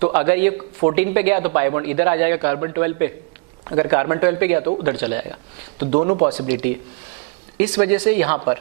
तो अगर ये 14 पे गया तो पाई बॉन्ड इधर आ जाएगा कार्बन 12 पे, अगर कार्बन 12 पे गया तो उधर चला जाएगा। तो दोनों पॉसिबिलिटी है। इस वजह से यहाँ पर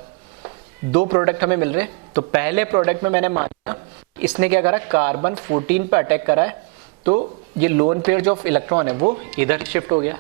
दो प्रोडक्ट हमें मिल रहे हैं। तो पहले प्रोडक्ट में मैंने माना इसने क्या करा, कार्बन 14 पे अटैक करा है, तो ये लोन पेयर जो ऑफ इलेक्ट्रॉन है वो इधर शिफ्ट हो गया,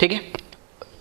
ठीक है।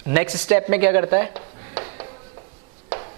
नेक्स्ट स्टेप में क्या करता है,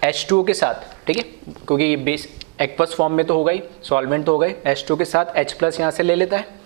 H2O के साथ, ठीक है, क्योंकि ये बेस एक्वस फॉर्म में तो होगा ही, सॉल्वेंट तो होगा ही, H2O के साथ H प्लस यहाँ से ले लेता है,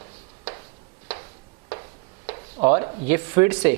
और ये फिर से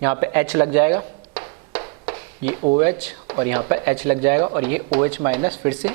यहाँ पे H लग जाएगा, ये OH और यहाँ पे H लग जाएगा, और ये OH माइनस फिर से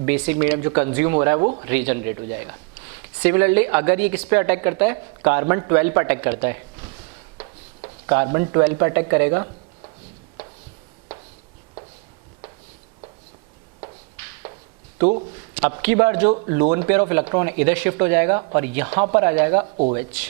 बेसिक मीडियम जो कंज्यूम हो रहा है वो रीजनरेट हो जाएगा। सिमिलरली अगर ये किस पे अटैक करता है, कार्बन 12 पे अटैक करता है, कार्बन 12 पे अटैक करेगा तो अब की बार जो लोन पेयर ऑफ इलेक्ट्रॉन है इधर शिफ्ट हो जाएगा और यहाँ पर आ जाएगा OH,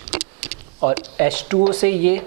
और H2O से ये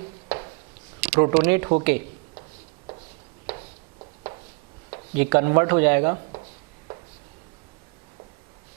प्रोटोनेट होके ये कन्वर्ट हो जाएगा,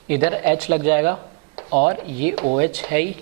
इधर H लग जाएगा, और ये OH है ही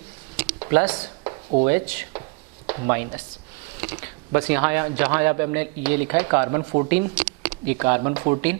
प्लस OH माइनस। बस यहाँ जहाँ पे हमने ये लिखा है कार्बन 14, ये कार्बन 14,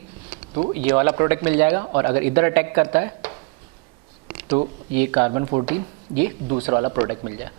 तो ये वाला प्रोडक्ट मिल जाएगा। और अगर इधर अटैक करता है तो ये कार्बन 14, ये दूसरा वाला प्रोडक्ट मिल जाएगा।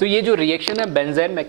तो ये जो रिएक्शन है बेंजीन में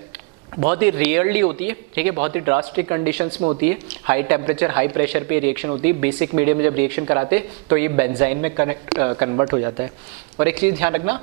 बहुत ही रेयरली होती है, ठीक है, बहुत ही ड्रास्टिक कंडीशंस में होती है, हाई टेम्परेचर हाई प्रेशर पे रिएक्शन होती है। बेसिक मीडियम में जब रिएक्शन कराते हैं तो ये बेंजीन में कन्वर्ट हो जाता है। और एक चीज़ ध्यान रखना,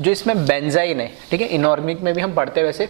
जो इसमें बेंजीन है, ठीक है, इनऑर्गेनिक में भी हम पढ़ते हैं वैसे,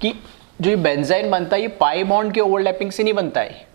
कि जो ये बेंजीन बनता है ये पाई बॉन्ड के ओवरलैपिंग से नहीं बनता है,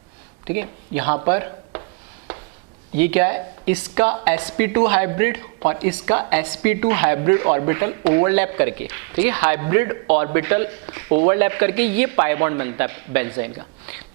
ठीक है। यहाँ पर ये क्या है, इसका sp2 हाइब्रिड और इसका sp2 हाइब्रिड ऑर्बिटल ओवरलैप करके, ठीक है, हाइब्रिड ऑर्बिटल ओवरलैप करके ये पाई बॉन्ड बनता है बेंजीन का।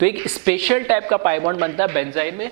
तो एक स्पेशल टाइप का पाई बॉन्ड बनता है बेंजीन में,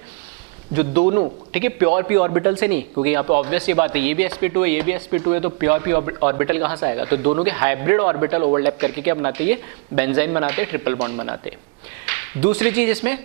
जो दोनों, ठीक है, प्योर पी ऑर्बिटल से नहीं, क्योंकि यहाँ पे ऑब्वियस ये बात है, ये भी sp2 है, ये भी sp2 है, तो प्योर पी ऑर्बिटल कहाँ से आएगा? तो दोनों के हाइब्रिड ऑर्बिटल ओवरलैप करके क्या बनाते हैं? ये बेंजाइन बनाते हैं, ट्रिपल बॉन्ड बनाते हैं। दूसरी चीज इसमें,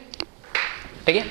ठीक है,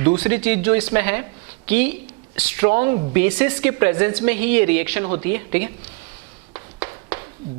दूसरी चीज जो इसमें है कि स्ट्रॉन्ग बेसिस के प्रेजेंस में ही ये रिएक्शन होती है, ठीक है।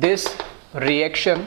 This reaction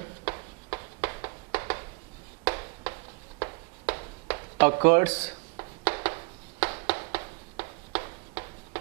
occurs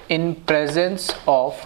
in presence of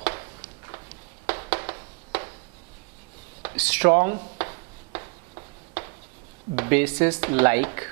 strong bases like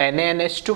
NaNH2,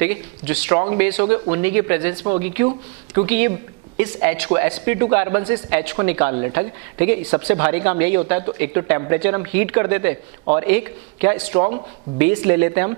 ठीक है। जो स्ट्रॉन्ग बेस हो गए उन्हीं के प्रेजेंस में होगी। क्यों? क्योंकि ये इस H को, sp2 कार्बन से इस H को निकाल ले, ठीक है। सबसे भारी काम यही होता है। तो एक तो टेम्परेचर हम हीट कर देते हैं और एक क्या स्ट्रॉन्ग बेस ले लेते हैं हम।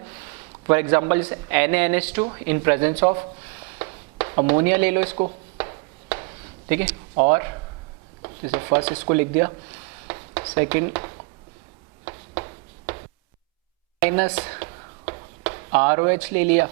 फॉर एग्जांपल जैसे NaNH2 in presence of ammonia ले लो इसको, ठीक है। और जैसे फर्स्ट इसको लिख दिया, सेकंड माइनस ROH ले लिया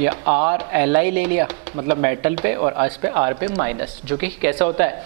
या RLi ले लिया, मतलब मेटल पे, और इस पे R पे माइनस, जो कि कैसा होता है?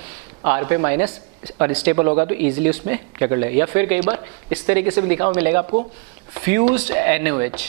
R पे माइनस और स्टेबल होगा तो इजीली उसमें क्या कर ले। या फिर कई बार इस तरीके से भी लिखा हुआ मिलेगा आपको, फ्यूज्ड NaOH,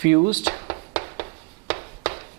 फ्यूज्ड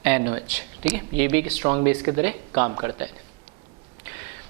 NaOH, ठीक है। ये भी एक स्ट्रॉन्ग बेस की तरह काम करता है।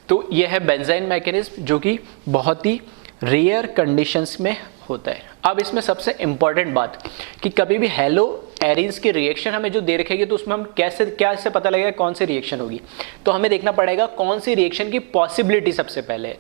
तो ये है बेंजाइन मैकेनिज्म, जो कि बहुत ही रेयर कंडीशंस में होता है। अब इसमें सबसे इंपॉर्टेंट बात कि कभी भी हेलो एरीन्स की रिएक्शन हमें जो दे रखेगी तो उसमें हम कैसे, क्या इससे पता लगेगा कौन सी रिएक्शन होगी? तो हमें देखना पड़ेगा कौन सी रिएक्शन की पॉसिबिलिटी सबसे पहले है,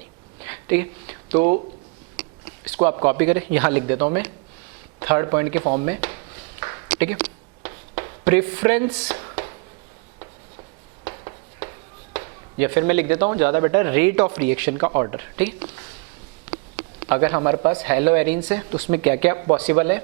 ठीक है। तो इसको आप कॉपी करें, यहाँ लिख देता हूँ मैं थर्ड पॉइंट के फॉर्म में, ठीक है। प्रेफरेंस, या फिर मैं लिख देता हूँ ज़्यादा बेटर, रेट ऑफ रिएक्शन का ऑर्डर, ठीक है। अगर हमारे पास हेलो एरीन्स है तो उसमें क्या क्या पॉसिबल है?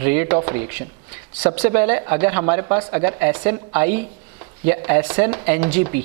रेट ऑफ रिएक्शन, सबसे पहले अगर हमारे पास अगर SNI या SNNGP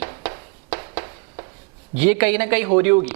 ये कहीं ना कहीं हो रही होगी,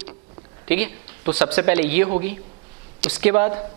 ठीक है, तो सबसे पहले ये होगी। उसके बाद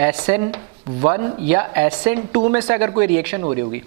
SN1 या SN2 में से अगर कोई रिएक्शन हो रही होगी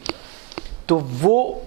तो वो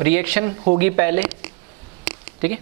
रिएक्शन होगी पहले, ठीक है।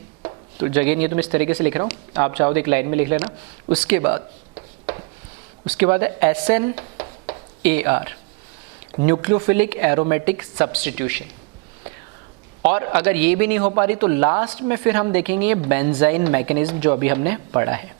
तो जगह नहीं है तो मैं इस तरीके से लिख रहा हूँ, आप चाहो तो एक लाइन में लिख लेना। उसके बाद है SNAR, न्यूक्लियोफिलिक एरोमेटिक सब्स्टिट्यूशन। और अगर ये भी नहीं हो पा रही तो लास्ट में फिर हम देखेंगे ये बेंजाइन मैकेनिज्म जो अभी हमने पढ़ा है।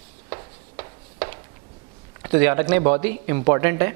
तो ध्यान रखना बहुत ही इंपॉर्टेंट है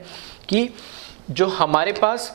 कि जो हमारे पास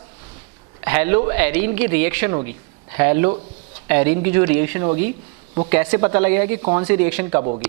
हेलो एरीन की रिएक्शन होगी, हेलो एरीन की जो रिएक्शन होगी वो कैसे पता लगेगा कि कौन सी रिएक्शन कब होगी?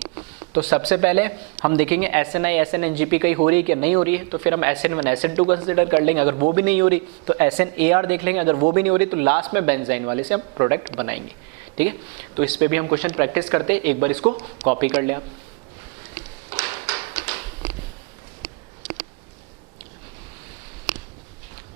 तो सबसे पहले हम देखेंगे SNI SNNGP कहीं हो रही है कि नहीं हो रही है, तो फिर हम SN1 SN2 कंसिडर कर लेंगे। अगर वो भी नहीं हो रही तो SNAR देख लेंगे। अगर वो भी नहीं हो रही तो लास्ट में बेंजाइन वाले से हम प्रोडक्ट बनाएंगे, ठीक है। तो इस पर भी हम क्वेश्चन प्रैक्टिस करते हैं, एक बार इसको कॉपी कर ले आप।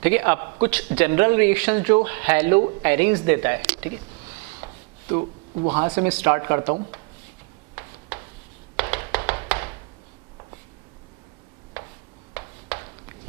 ठीक है, अब कुछ जनरल रिएक्शन जो हेलो एरीन्स देता है, ठीक है, तो वहां से मैं स्टार्ट करता हूं।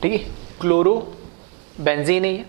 ठीक है, क्लोरो बेंजीन है ये।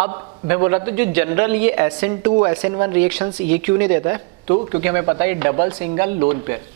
अब मैं बोल रहा था जो जनरल ये SN2 SN1 रिएक्शंस ये क्यों नहीं देता है? तो क्योंकि हमें पता है डबल सिंगल लोन पेयर,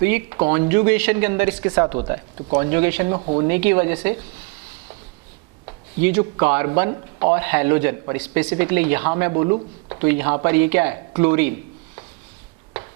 तो ये कॉन्जुगेशन के अंदर इसके साथ होता है। तो कॉन्जुगेशन में होने की वजह से ये जो कार्बन और हैलोजन, और स्पेसिफिकली यहाँ मैं बोलूँ तो यहाँ पर ये क्या है? क्लोरीन,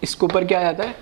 इसके ऊपर क्या आ जाता है?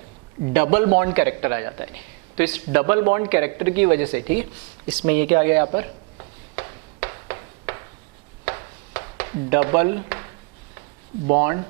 डबल बॉन्ड कैरेक्टर आ जाता है। तो इस डबल बॉन्ड कैरेक्टर की वजह से, ठीक है, इसमें ये क्या आ गया यहाँ पर? डबल बॉन्ड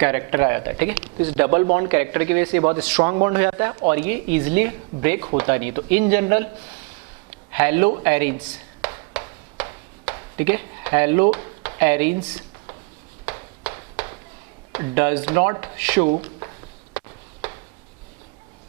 कैरेक्टर आ जाता है, ठीक है। तो इस डबल बॉन्ड कैरेक्टर की वजह से बहुत स्ट्रांग बॉन्ड हो जाता है और ये इजीली ब्रेक होता नहीं। तो इन जनरल हेलो एरीन्स, ठीक है, haloarenes does not show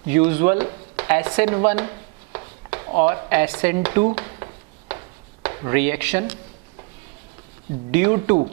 usual SN1 और SN2 reaction due to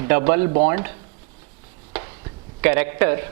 double bond character,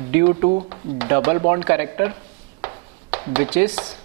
due to double bond character which is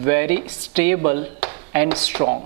very stable and strong.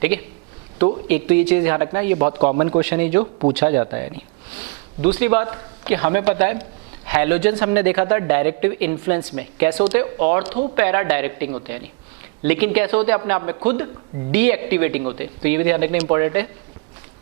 ठीक है, तो एक तो ये चीज़ ध्यान रखना, ये बहुत कॉमन क्वेश्चन है जो पूछा जाता है। यानी दूसरी बात कि हमें पता है हैलोजेंस हमने देखा था डायरेक्टिव इन्फ्लुएंस में कैसे होते हैं, ऑर्थो पैरा डायरेक्टिंग होते हैं, यानी लेकिन कैसे होते हैं अपने आप में खुद डीएक्टिवेटिंग होते हैं। तो ये भी ध्यान रखना इंपॉर्टेंट है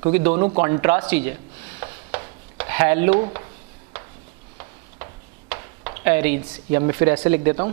क्योंकि दोनों कॉन्ट्रास्ट चीज है। हैलो एरीन्स, या मैं फिर ऐसे लिख देता हूं,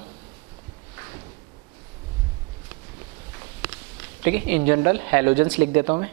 ठीक है, इन जनरल हैलोजेंस लिख देता हूं मैं।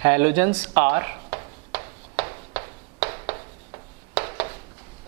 हैलोजेंस आर,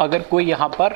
अगर कोई यहां पर,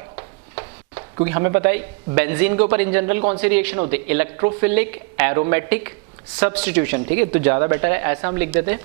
क्योंकि हमें पता है बेंजीन के ऊपर इन जनरल कौन से रिएक्शन होते हैं, इलेक्ट्रोफिलिक एरोमेटिक सब्स्टिट्यूशन, ठीक है, तो ज्यादा बेटर है ऐसा हम लिख देते हैं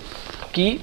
कि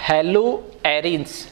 हैलो एरीन्स,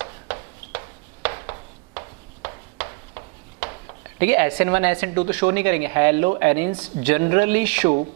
ठीक है, SN1 SN2 तो शो नहीं करेंगे, hello arenes generally show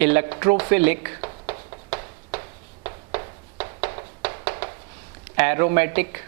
electrophilic aromatic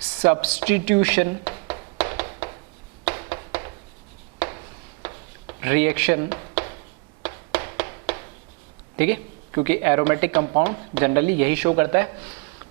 substitution reaction, ठीक है, क्योंकि एरोमेटिक कंपाउंड जनरली यही शो करता है।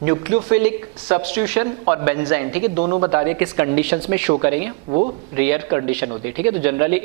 न्यूक्लियोफिलिक सब्स्टिट्यूशन और बेंजाइन, ठीक है, दोनों बता रहे हैं किस कंडीशंस में शो करेंगे, वो रेयर कंडीशन होती है, ठीक है। तो generally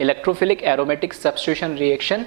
electrophilic aromatic substitution reaction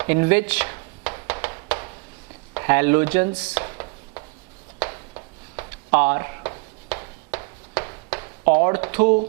in which halogens are ortho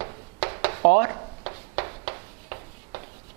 or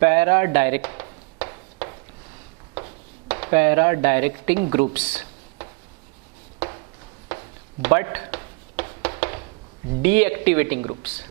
para-directing groups but deactivating groups,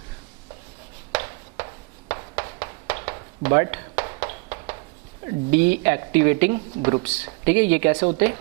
deactivating groups, ठीक है। ये कैसे होते हैं,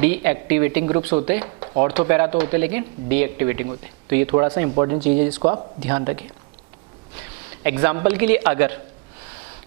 डीएक्टिवेटिंग ग्रुप्स होते हैं, ऑर्थो पैरा तो होते हैं लेकिन डीएक्टिवेटिंग होते हैं। तो ये थोड़ा सा इंपॉर्टेंट चीज़ है जिसको आप ध्यान रखें। एग्जाम्पल के लिए अगर,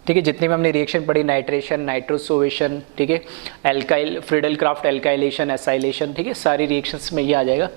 ठीक है, जितने भी हमने रिएक्शन पढ़ी, नाइट्रेशन, नाइट्रोसोवेशन, ठीक है, alkyl Friedel craft alkylation, acylation, ठीक है, सारी रिएक्शंस में ये आ जाएगा।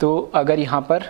तो अगर यहाँ पर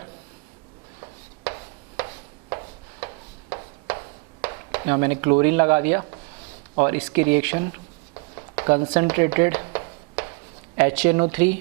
यहाँ मैंने क्लोरीन लगा दिया और इसकी रिएक्शन कंसनट्रेटेड HNO3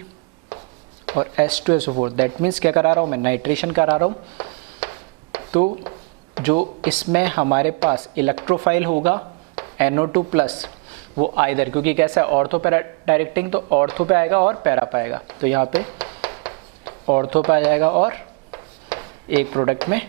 और H2SO4, दैट मीन्स क्या करा रहा हूँ मैं, नाइट्रेशन करा रहा हूँ। तो जो इसमें हमारे पास इलेक्ट्रोफाइल होगा NO2 प्लस, वो आइदर, क्योंकि कैसा है ऑर्थो पैरा डायरेक्टिंग, तो ऑर्थो पे आएगा और पैरा पे आएगा, तो यहाँ पे ऑर्थो पे आ जाएगा और एक प्रोडक्ट में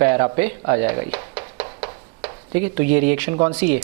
पैरा पे आ जाएगा ये, ठीक है। तो ये रिएक्शन कौन सी है,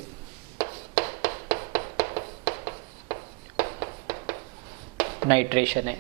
नाइट्रेशन है,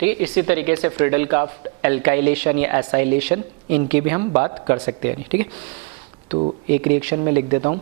ठीक है। इसी तरीके से फ्रीडल क्राफ्ट एल्काइलेशन या एसाइलेशन, इनकी भी हम बात कर सकते हैं, ठीक है। तो एक रिएक्शन में लिख देता हूँ,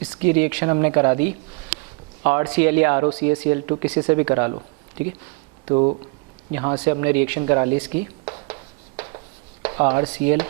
इसकी रिएक्शन हमने करा दी RCl या ROCaCl2, किसी से भी करा लो, ठीक है। तो यहाँ से हमने रिएक्शन करा ली इसकी RCl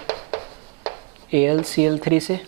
AlCl3 से,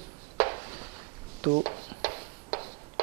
तो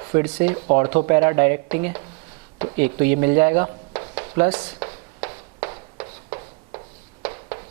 फिर से ऑर्थो पैरा डायरेक्टिंग है, तो एक तो ये मिल जाएगा, प्लस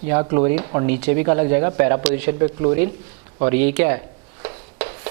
यहाँ क्लोरीन और नीचे भी का लग जाएगा पैरा पोजीशन पे क्लोरीन, और ये क्या है,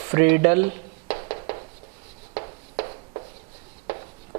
फ्रीडल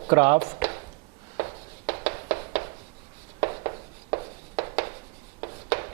क्राफ्ट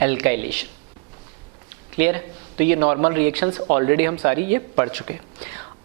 एल्काइलेशन, क्लियर है। तो ये नॉर्मल रिएक्शंस ऑलरेडी हम सारी ये पढ़ चुके हैं।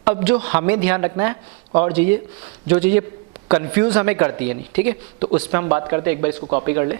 अब जो हमें ध्यान रखना है और जो चीज़ें कंफ्यूज हमें करती है नहीं, ठीक है, तो उस पर हम बात करते हैं। एक बार इसको कॉपी कर ले।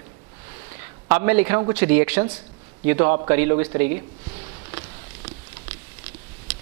अब मैं लिख रहा हूँ कुछ रिएक्शंस, ये तो आप कर ही लोगे इस तरीके।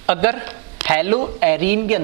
अगर हेलो एरीन के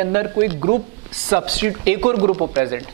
अंदर कोई ग्रुप सब्स्टिट्यूट, एक और ग्रुप हो प्रेजेंट,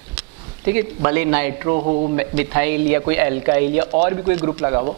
ठीक है, भले नाइट्रो हो, मिथाइल या कोई एल्काइल या और भी कोई ग्रुप लगा हो,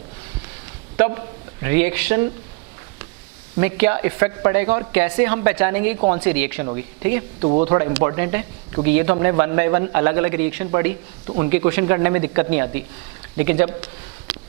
तब रिएक्शन में क्या इफेक्ट पड़ेगा और कैसे हम पहचानेंगे कौन सी रिएक्शन होगी, ठीक है। तो वो थोड़ा इंपॉर्टेंट है, क्योंकि ये तो हमने 1 बाय 1 अलग अलग रिएक्शन पढ़ी, तो उनके क्वेश्चन करने में दिक्कत नहीं आती, लेकिन जब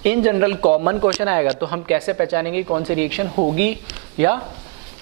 इन जनरल कॉमन क्वेश्चन आएगा तो हम कैसे पहचानेंगे कौन सी रिएक्शन होगी या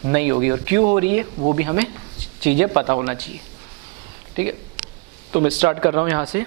नहीं होगी और क्यों हो रही है, वो भी हमें चीज़ें पता होना चाहिए, ठीक है। तो मैं स्टार्ट कर रहा हूँ यहाँ से।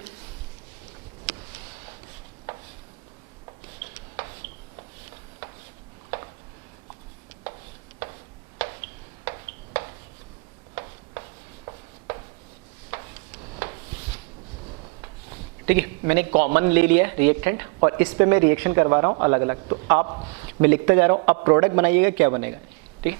ठीक है, मैंने कॉमन ले लिया है रिएक्टेंट और इस पे मैं रिएक्शन करवा रहा हूँ अलग अलग, तो आप, मैं लिखता जा रहा हूँ, अब प्रोडक्ट बनाइएगा क्या बनेगा, ठीक है।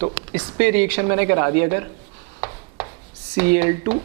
तो इस पे रिएक्शन मैंने करा दी अगर Cl2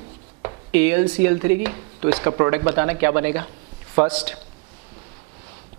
AlCl3 की, तो इसका प्रोडक्ट बताना क्या बनेगा फर्स्ट,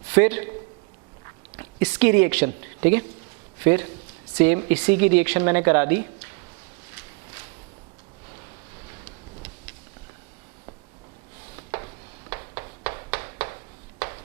फिर इसकी रिएक्शन, ठीक है, फिर सेम इसी की रिएक्शन मैंने करा दी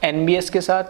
NBS के साथ,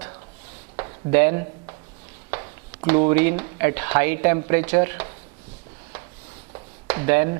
then chlorine at high temperature, then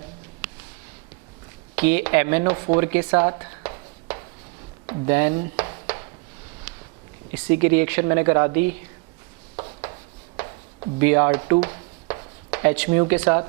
KMnO4 के साथ, देन इसी की रिएक्शन मैंने करा दी Br2Hμ के साथ,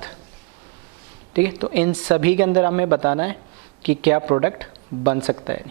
ठीक है। तो इन सभी के अंदर हमें बताना है कि क्या प्रोडक्ट बन सकता है,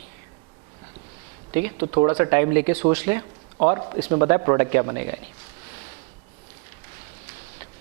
ठीक है। तो थोड़ा सा टाइम लेके सोच लें और इसमें बताए प्रोडक्ट क्या बनेगा नहीं।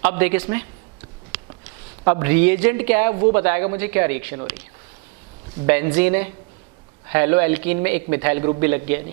अब देखिए इसमें, अब रिएजेंट क्या है वो बताएगा मुझे क्या रिएक्शन हो रही है। बेंजीन है, हेलो एल्कीन में एक मिथाइल ग्रुप भी लग गया नहीं,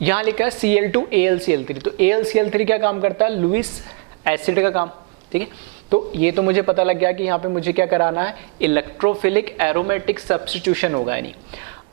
यहाँ लिखा है Cl2 AlCl3, तो AlCl3 क्या काम करता है, लुईस एसिड का काम, ठीक है। तो ये तो मुझे पता लग गया कि यहाँ पे मुझे क्या कराना है, इलेक्ट्रोफिलिक एरोमेटिक सब्स्टिट्यूशन होगा यानी।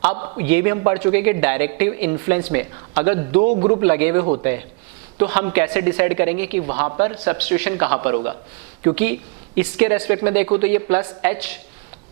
अब ये भी हम पढ़ चुके हैं कि डायरेक्टिव इन्फ्लुएंस में अगर दो ग्रुप लगे हुए होते हैं तो हम कैसे डिसाइड करेंगे कि वहाँ पर सब्स्टिट्यूशन कहाँ पर होगा, क्योंकि इसके रेस्पेक्ट में देखो तो ये +H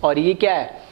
और ये क्या है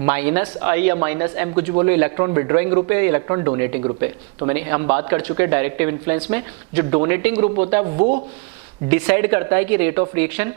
-I या -M, कुछ बोलो, इलेक्ट्रॉन विड्रॉइंग ग्रुप है, इलेक्ट्रॉन डोनेटिंग ग्रुप है। तो हम बात कर चुके हैं डायरेक्टिव इन्फ्लुएंस में जो डोनेटिंग ग्रुप होता है वो डिसाइड करता है कि रेट ऑफ रिएक्शन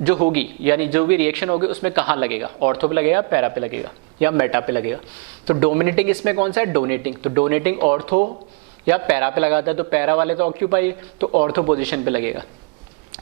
जो होगी, यानी जो भी रिएक्शन होगी उसमें कहाँ लगेगा, ऑर्थो पे लगेगा, पैरा पे लगेगा या मेटा पे लगेगा। तो डोमिनेटिंग इसमें कौन सा है, डोनेटिंग, तो डोनेटिंग ऑर्थो या पैरा पे लगाता है, तो पैरा वाले तो ऑक्यूपाई, तो ऑर्थो पोजीशन पे लगेगा।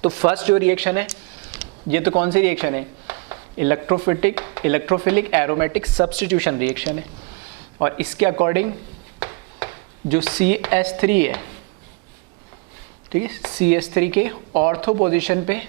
तो फर्स्ट जो रिएक्शन है ये तो कौन सी रिएक्शन है, इलेक्ट्रोफिलिक एरोमेटिक सब्स्टिट्यूशन रिएक्शन है, और इसके अकॉर्डिंग जो CH3 है, ठीक है, CH3 के ऑर्थो पोजीशन पे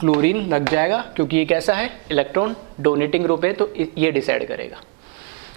क्लोरीन लग जाएगा, क्योंकि ये कैसा है, इलेक्ट्रॉन डोनेटिंग ग्रुप है, तो ये डिसाइड करेगा।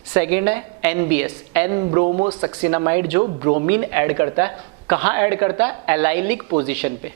सेकेंड है NBS, एन ब्रोमोसक्सिनामाइड, जो ब्रोमीन ऐड करता है, कहाँ ऐड करता है, एलाइलिक पोजीशन पे,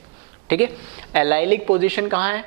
ठीक है। एलाइलिक पोजीशन कहाँ है,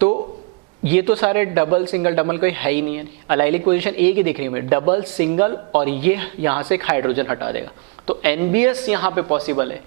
तो ये तो सारे डबल सिंगल डबल कोई है ही नहीं है, एलाइलिक पोजीशन एक ही दिख रही है, डबल सिंगल, और ये यहाँ से एक हाइड्रोजन हटा देगा, तो NBS यहाँ पे पॉसिबल है,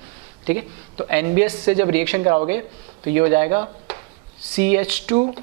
ठीक है। तो NBS से जब रिएक्शन कराओगे तो ये हो जाएगा CH2,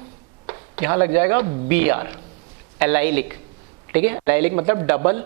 यहाँ लग जाएगा Br, एलाइलिक, ठीक है। एलाइलिक मतलब डबल,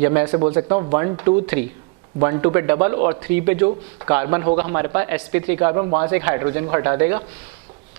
या मैं ऐसे बोल सकता हूँ 1 2 3, 1 2 पे डबल और 3 पे जो कार्बन होगा हमारे पास sp3 कार्बन, वहाँ से एक हाइड्रोजन को हटा देगा,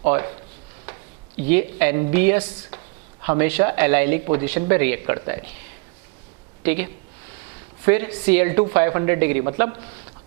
और ये NBS हमेशा एलाइलिक पोजीशन पे रिएक्ट करता है, ठीक है। फिर Cl2 500 डिग्री, मतलब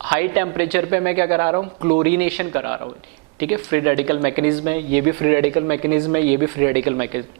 हाई टेम्परेचर पे मैं क्या करा रहा हूँ, क्लोरीनेशन करा रहा हूँ, ठीक है। फ्री रेडिकल मैकेनिज्म है, ये भी फ्री रेडिकल मैकेनिज्म है, ये भी free radical mechanism.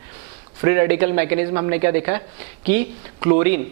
Free radical mechanism हमने क्या देखा है कि क्लोरीन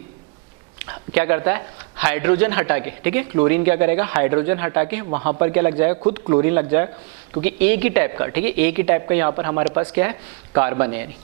क्या करता है, हाइड्रोजन हटा के, ठीक है, क्लोरीन क्या करेगा, हाइड्रोजन हटा के वहाँ पर क्या लग जाएगा, खुद क्लोरीन लग जाएगा, क्योंकि एक ही टाइप का, ठीक है, एक ही टाइप का यहाँ पर हमारे पास क्या है, कार्बन है, यानी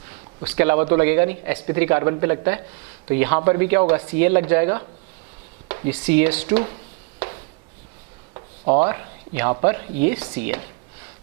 उसके अलावा तो लगेगा नहीं, sp3 कार्बन पे लगता है, तो यहाँ पर भी क्या होगा, Cl लग जाएगा, ये CH2 और यहाँ पर ये Cl,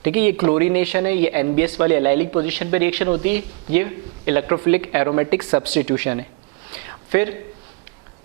ठीक है। ये क्लोरीनेशन है, ये NBS वाली एलाइलिक पोजीशन पे रिएक्शन होती है, ये इलेक्ट्रोफिलिक एरोमेटिक सब्स्टिट्यूशन है। फिर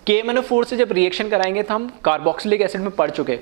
KMnO4 से जब रिएक्शन कराएंगे तो हम कार्बोक्सिलिक एसिड में पढ़ चुके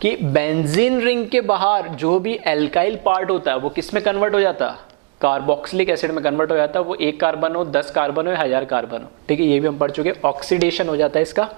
कि बेंजीन रिंग के बाहर जो भी एल्काइल पार्ट होता है वो किस में कन्वर्ट हो जाता है, कार्बोक्सिलिक एसिड में कन्वर्ट हो जाता है। वो 1 कार्बन हो, 10 कार्बन हो या 1000 कार्बन हो, ठीक है, ये भी हम पढ़ चुके। ऑक्सीडेशन हो जाता है इसका,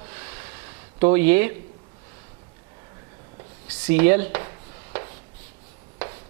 तो ये Cl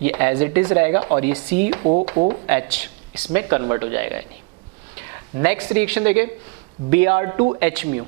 ये एज इट इज रहेगा और ये COOH इसमें कन्वर्ट हो जाएगा। यानी नेक्स्ट रिएक्शन देखें, Br2H म्यू,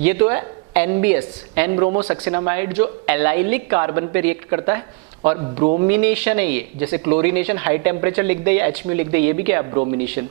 ये तो है NBS, एन ब्रोमोसक्सिनामाइड, जो एलाइलिक कार्बन पे रिएक्ट करता है और ब्रोमिनेशन है ये। जैसे क्लोरीनेशन हाई टेम्परेचर लिख दे या H म्यू लिख दे, ये भी क्या है, ब्रोमिनेशन।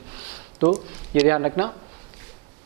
तो ये ध्यान रखना,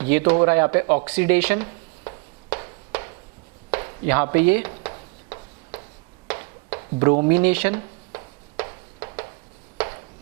ये तो हो रहा है यहाँ पे ऑक्सीडेशन, यहाँ पे ये ब्रोमिनेशन,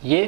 ये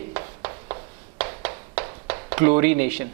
क्लोरीनेशन,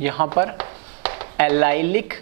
यहां पर एलाइलिक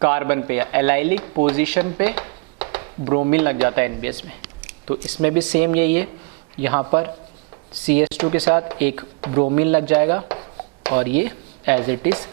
कार्बन पे या एलाइलिक पोजीशन पे ब्रोमीन लग जाता है NBS में। तो इसमें भी सेम यही है, यहां पर CH2 के साथ एक ब्रोमीन लग जाएगा और ये एज इट इज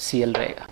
Cl रहेगा,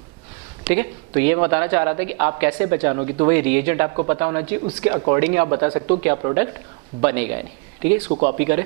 ठीक है। तो ये मैं बताना चाह रहा था कि आप कैसे पहचानोगे, तो वही रिएजेंट आपको पता होना चाहिए, उसके अकॉर्डिंग आप बता सकते हो क्या प्रोडक्ट बनेगा नहीं, ठीक है। इसको कॉपी करें।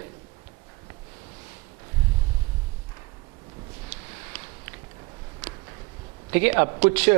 ठीक है, अब कुछ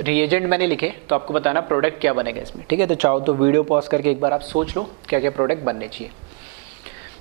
रिएजेंट मैंने लिखे तो आपको बताना प्रोडक्ट क्या बनेगा इसमें, ठीक है। तो चाहो तो वीडियो पॉज करके एक बार आप सोच लो क्या क्या प्रोडक्ट बनने चाहिए।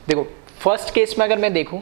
देखो फर्स्ट केस में अगर मैं देखूं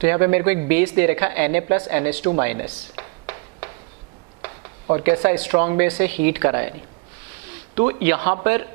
तो यहाँ पे मेरे को एक बेस दे रखा है Na+NH2- और कैसा स्ट्रॉन्ग बेस है, हीट करा है नहीं। तो यहाँ पर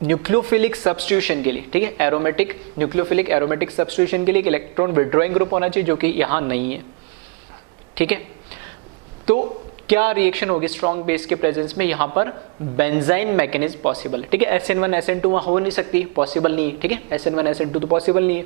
न्यूक्लियोफिलिक सब्स्टिट्यूशन के लिए, ठीक है, एरोमेटिक न्यूक्लियोफिलिक एरोमेटिक सब्स्टिट्यूशन के लिए एक इलेक्ट्रॉन विड्रॉइंग ग्रुप होना चाहिए, जो कि यहाँ नहीं है, ठीक है। तो क्या रिएक्शन होगी स्ट्रॉन्ग बेस के प्रेजेंस में, यहाँ पर बेंजाइन मैकेनिज्म पॉसिबल है, ठीक है। SN1 SN2 वहाँ हो नहीं सकती, पॉसिबल नहीं है, ठीक है। SN1 SN2 तो पॉसिबल नहीं है,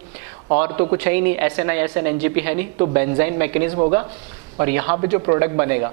और तो कुछ है ही नहीं, SNI SN NGP है नहीं, तो बेंजाइन मैकेनिज्म होगा और यहाँ पे जो प्रोडक्ट बनेगा,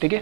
ठीक है,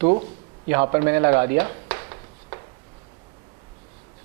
तो यहाँ पर मैंने लगा दिया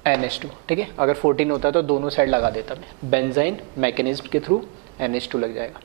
NH2, ठीक है। अगर 14 होता तो दोनों साइड लगा देता मैं, बेंजाइन मैकेनिज्म के थ्रू NH2 लग जाएगा।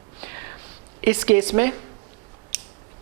इस केस में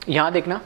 यहाँ देखना,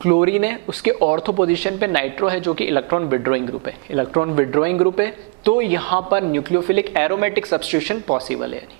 क्लोरीन है, उसके ऑर्थो पोजीशन पे नाइट्रो है जो कि इलेक्ट्रॉन विड्रॉइंग ग्रुप है, इलेक्ट्रॉन विड्रॉइंग ग्रुप है, तो यहाँ पर न्यूक्लियोफिलिक एरोमेटिक सब्स्टिट्यूशन पॉसिबल है, यानी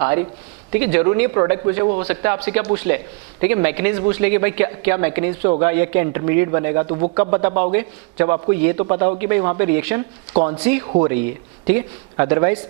आ रही, ठीक है। जरूरी नहीं प्रोडक्ट पूछे, वो हो सकता है आपसे क्या पूछ ले, ठीक है, मैकेनिज्म पूछ ले कि भाई क्या क्या मैकेनिज्म से होगा या क्या इंटरमीडिएट बनेगा, तो वो कब बता पाओगे, जब आपको ये तो पता हो कि भाई वहाँ पे रिएक्शन कौन सी हो रही है, ठीक है, अदरवाइज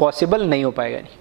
पॉसिबल नहीं हो पाएगा नहीं।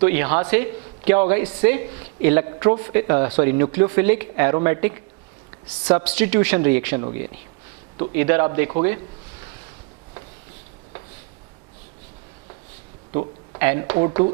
तो यहाँ से क्या होगा, इससे न्यूक्लियोफिलिक एरोमेटिक सब्स्टिट्यूशन रिएक्शन होगी, यानी। तो इधर आप देखोगे तो NO2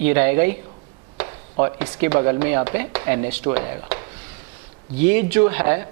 ये रहेगा ही, और इसके बगल में यहाँ पे NH2 आ जाएगा। ये जो है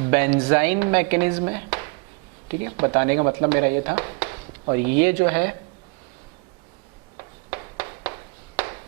बेंजाइन मैकेनिज्म है, ठीक है, बताने का मतलब मेरा ये था। और ये जो है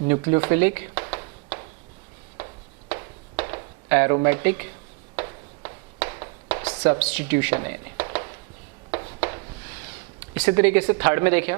न्यूक्लियोफिलिक एरोमेटिक सब्स्टिट्यूशन है। इसी तरीके से थर्ड में देखिए,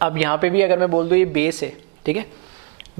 अब यहाँ पे भी अगर मैं बोल दूँ ये बेस है, ठीक है,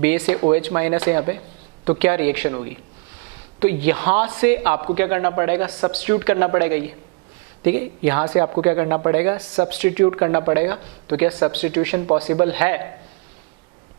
बेस है, OH- है यहाँ पे, तो क्या रिएक्शन होगी, तो यहाँ से आपको क्या करना पड़ेगा, सब्स्टिट्यूट करना पड़ेगा ये, ठीक है, यहाँ से आपको क्या करना पड़ेगा, सब्स्टिट्यूट करना पड़ेगा। तो क्या सब्स्टिट्यूशन पॉसिबल है,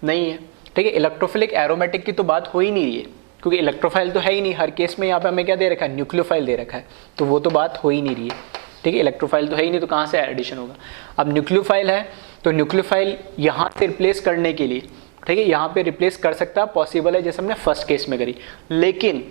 नहीं है, ठीक है। इलेक्ट्रोफिलिक एरोमेटिक की तो बात हो ही नहीं रही है, क्योंकि इलेक्ट्रोफाइल तो है ही नहीं, हर केस में यहाँ पे हमें क्या दे रखा है, न्यूक्लियोफाइल दे रखा है, तो वो तो बात हो ही नहीं रही है, ठीक है। इलेक्ट्रोफाइल तो है ही नहीं, तो कहाँ से एडिशन होगा। अब न्यूक्लियोफाइल है, तो न्यूक्लियोफाइल यहाँ से रिप्लेस करने के लिए, ठीक है, यहाँ पे रिप्लेस कर सकता है, पॉसिबल है, जैसे हमने फर्स्ट केस में करी। लेकिन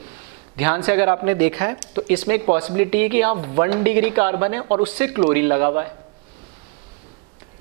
ध्यान से अगर आपने देखा है तो इसमें एक पॉसिबिलिटी है कि यहाँ 1 डिग्री कार्बन है और उससे क्लोरीन लगा हुआ है,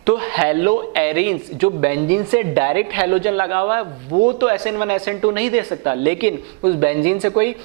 तो हेलो एरिन्स जो बेंजीन से डायरेक्ट हेलोजन लगा हुआ है वो तो SN1 SN2 नहीं दे सकता, लेकिन उस बेंजीन से कोई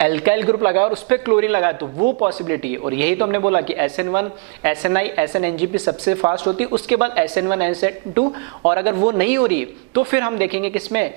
एल्काइल ग्रुप लगा और उस पर क्लोरीन लगा, तो वो पॉसिबिलिटी है। और यही तो हमने बोला कि SN1 SNI SN NGP सबसे फास्ट होती है, उसके बाद SN1 SN2, और अगर वो नहीं हो रही तो फिर हम देखेंगे किसमें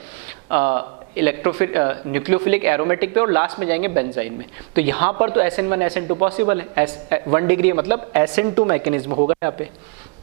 इलेक्ट्रोफिल न्यूक्लियोफिलिक एरोमेटिक पे और लास्ट में जाएंगे बेंजाइन में। तो यहाँ पर तो SN1 SN2 पॉसिबल है, 1 डिग्री मतलब SN2 मैकेनिज्म होगा यहाँ पे,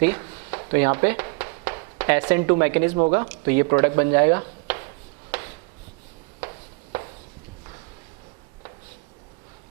ठीक है। तो यहाँ पे SN2 मैकेनिज्म होगा तो ये प्रोडक्ट बन जाएगा,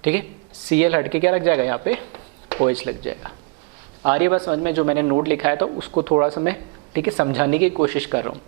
ठीक है। Cl हट के क्या लग जाएगा यहाँ पे OH लग जाएगा। आ रही है बस समझ में, जो मैंने नोट लिखा था उसको थोड़ा सा मैं, ठीक है, समझाने की कोशिश कर रहा हूँ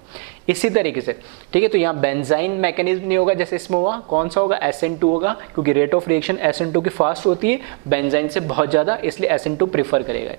इसी तरीके से, ठीक है। तो यहाँ बेंजाइन मैकेनिज्म नहीं होगा जैसे इसमें हुआ, कौन सा होगा, SN2 होगा, क्योंकि रेट ऑफ रिएक्शन SN2 की फास्ट होती है बेंजाइन से बहुत ज़्यादा, इसलिए SN2 प्रीफर करेगा।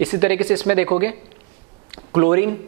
इसी तरीके से इसमें देखोगे क्लोरीन,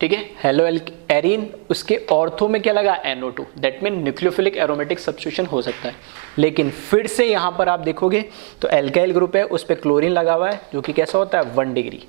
ठीक है, हेलो एरीन, उसके ऑर्थो में क्या लगा, NO2, that mean nucleophilic aromatic substitution हो सकता है। लेकिन फिर से यहाँ पर आप देखोगे तो एल्काइल ग्रुप है, उस पर क्लोरीन लगा हुआ है जो कि कैसा होता है 1 डिग्री,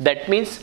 दैट मीन्स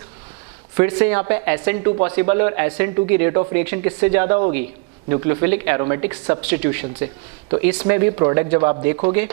फिर से यहाँ पे SN2 पॉसिबल है और SN2 की रेट ऑफ रिएक्शन किससे ज़्यादा होगी, न्यूक्लियोफिलिक एरोमेटिक सब्स्टिट्यूशन से। तो इसमें भी प्रोडक्ट जब आप देखोगे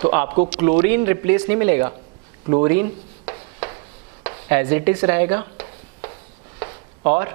तो आपको क्लोरीन रिप्लेस नहीं मिलेगा, क्लोरीन एज इट इज रहेगा और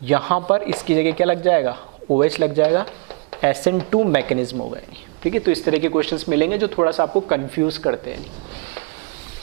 यहाँ पर इसकी जगह क्या लग जाएगा, OH लग जाएगा, SN2 मैकेनिज्म होगा, ठीक है। तो इस तरह के क्वेश्चंस मिलेंगे जो थोड़ा सा आपको कंफ्यूज करते हैं।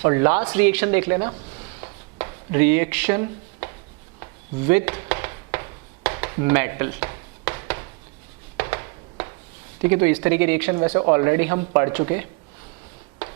और लास्ट रिएक्शन देख लेना, रिएक्शन विथ मेटल, ठीक है। तो इस तरह के रिएक्शन वैसे ऑलरेडी हम पढ़ चुके।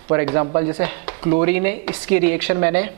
फॉर एग्जांपल जैसे क्लोरीन है, इसकी रिएक्शन मैंने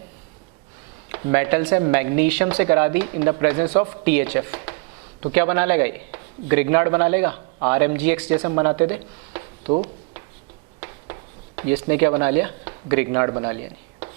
मेटल से मैग्नीशियम से करा दी in the presence of THF, तो क्या बना लेगा ये, ग्रिग्नार्ड बना लेगा, RMGX जैसे हम बनाते थे। तो ये इसने क्या बना लिया, ग्रिग्नार्ड बना लिया,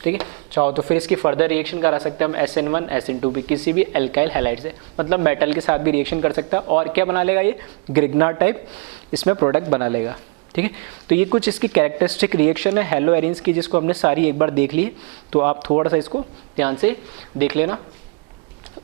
ठीक है। चाहो तो फिर इसकी फर्दर रिएक्शन करा सकते हैं हम SN1 SN2 भी किसी भी एल्काइल हैलाइड से, मतलब मेटल के साथ भी रिएक्शन कर सकता है और क्या बना लेगा ये, ग्रिग्नार्ड टाइप इसमें प्रोडक्ट बना लेगा, ठीक है। तो ये कुछ इसकी कैरेक्टरिस्टिक रिएक्शन है हेलो एरिन्स की, जिसको हमने सारी एक बार देख ली, तो आप थोड़ा सा इसको ध्यान से देख लेना।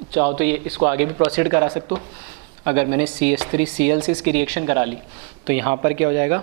चाहो तो ये इसको आगे भी प्रोसीड करा सकते हो। अगर मैंने CH3Cl से इसकी रिएक्शन करा ली तो यहाँ पर क्या हो जाएगा,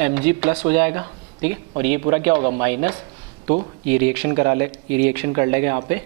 Mg+ हो जाएगा, ठीक है। और ये पूरा क्या होगा माइनस, तो ये रिएक्शन करा ले, ये रिएक्शन कर लेगा यहाँ पे,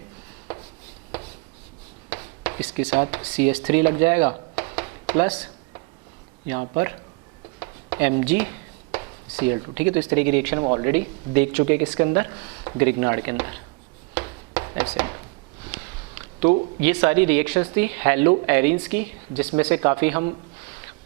इसके साथ CH3 लग जाएगा प्लस यहाँ पर MgCl2, ठीक है। तो इस तरह की रिएक्शन हम ऑलरेडी देख चुके हैं किसके अंदर, ग्रिग्नार्ड के अंदर ऐसे। तो ये सारी रिएक्शंस थी हेलो एरिन्स की, जिसमें से काफ़ी हम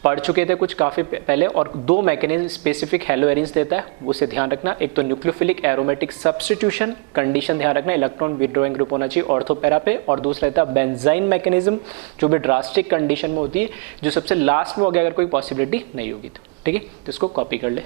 पढ़ चुके थे कुछ काफ़ी पहले, और 2 मैकेनिज्म स्पेसिफिक हेलो एरिन्स देता है, वो से ध्यान रखना। एक तो न्यूक्लियोफिलिक एरोमेटिक सब्स्टिट्यूशन कंडीशन ध्यान रखना, इलेक्ट्रॉन विड्रॉइंग ग्रुप होना चाहिए ऑर्थो पैरा पे, और दूसरा रहता है बेंजाइन मैकेनिज्म जो भी ड्रास्टिक कंडीशन में होती है, जो सबसे लास्ट में हो गया अगर कोई पॉसिबिलिटी नहीं होगी तो, ठीक है। तो इसको कॉपी कर ले।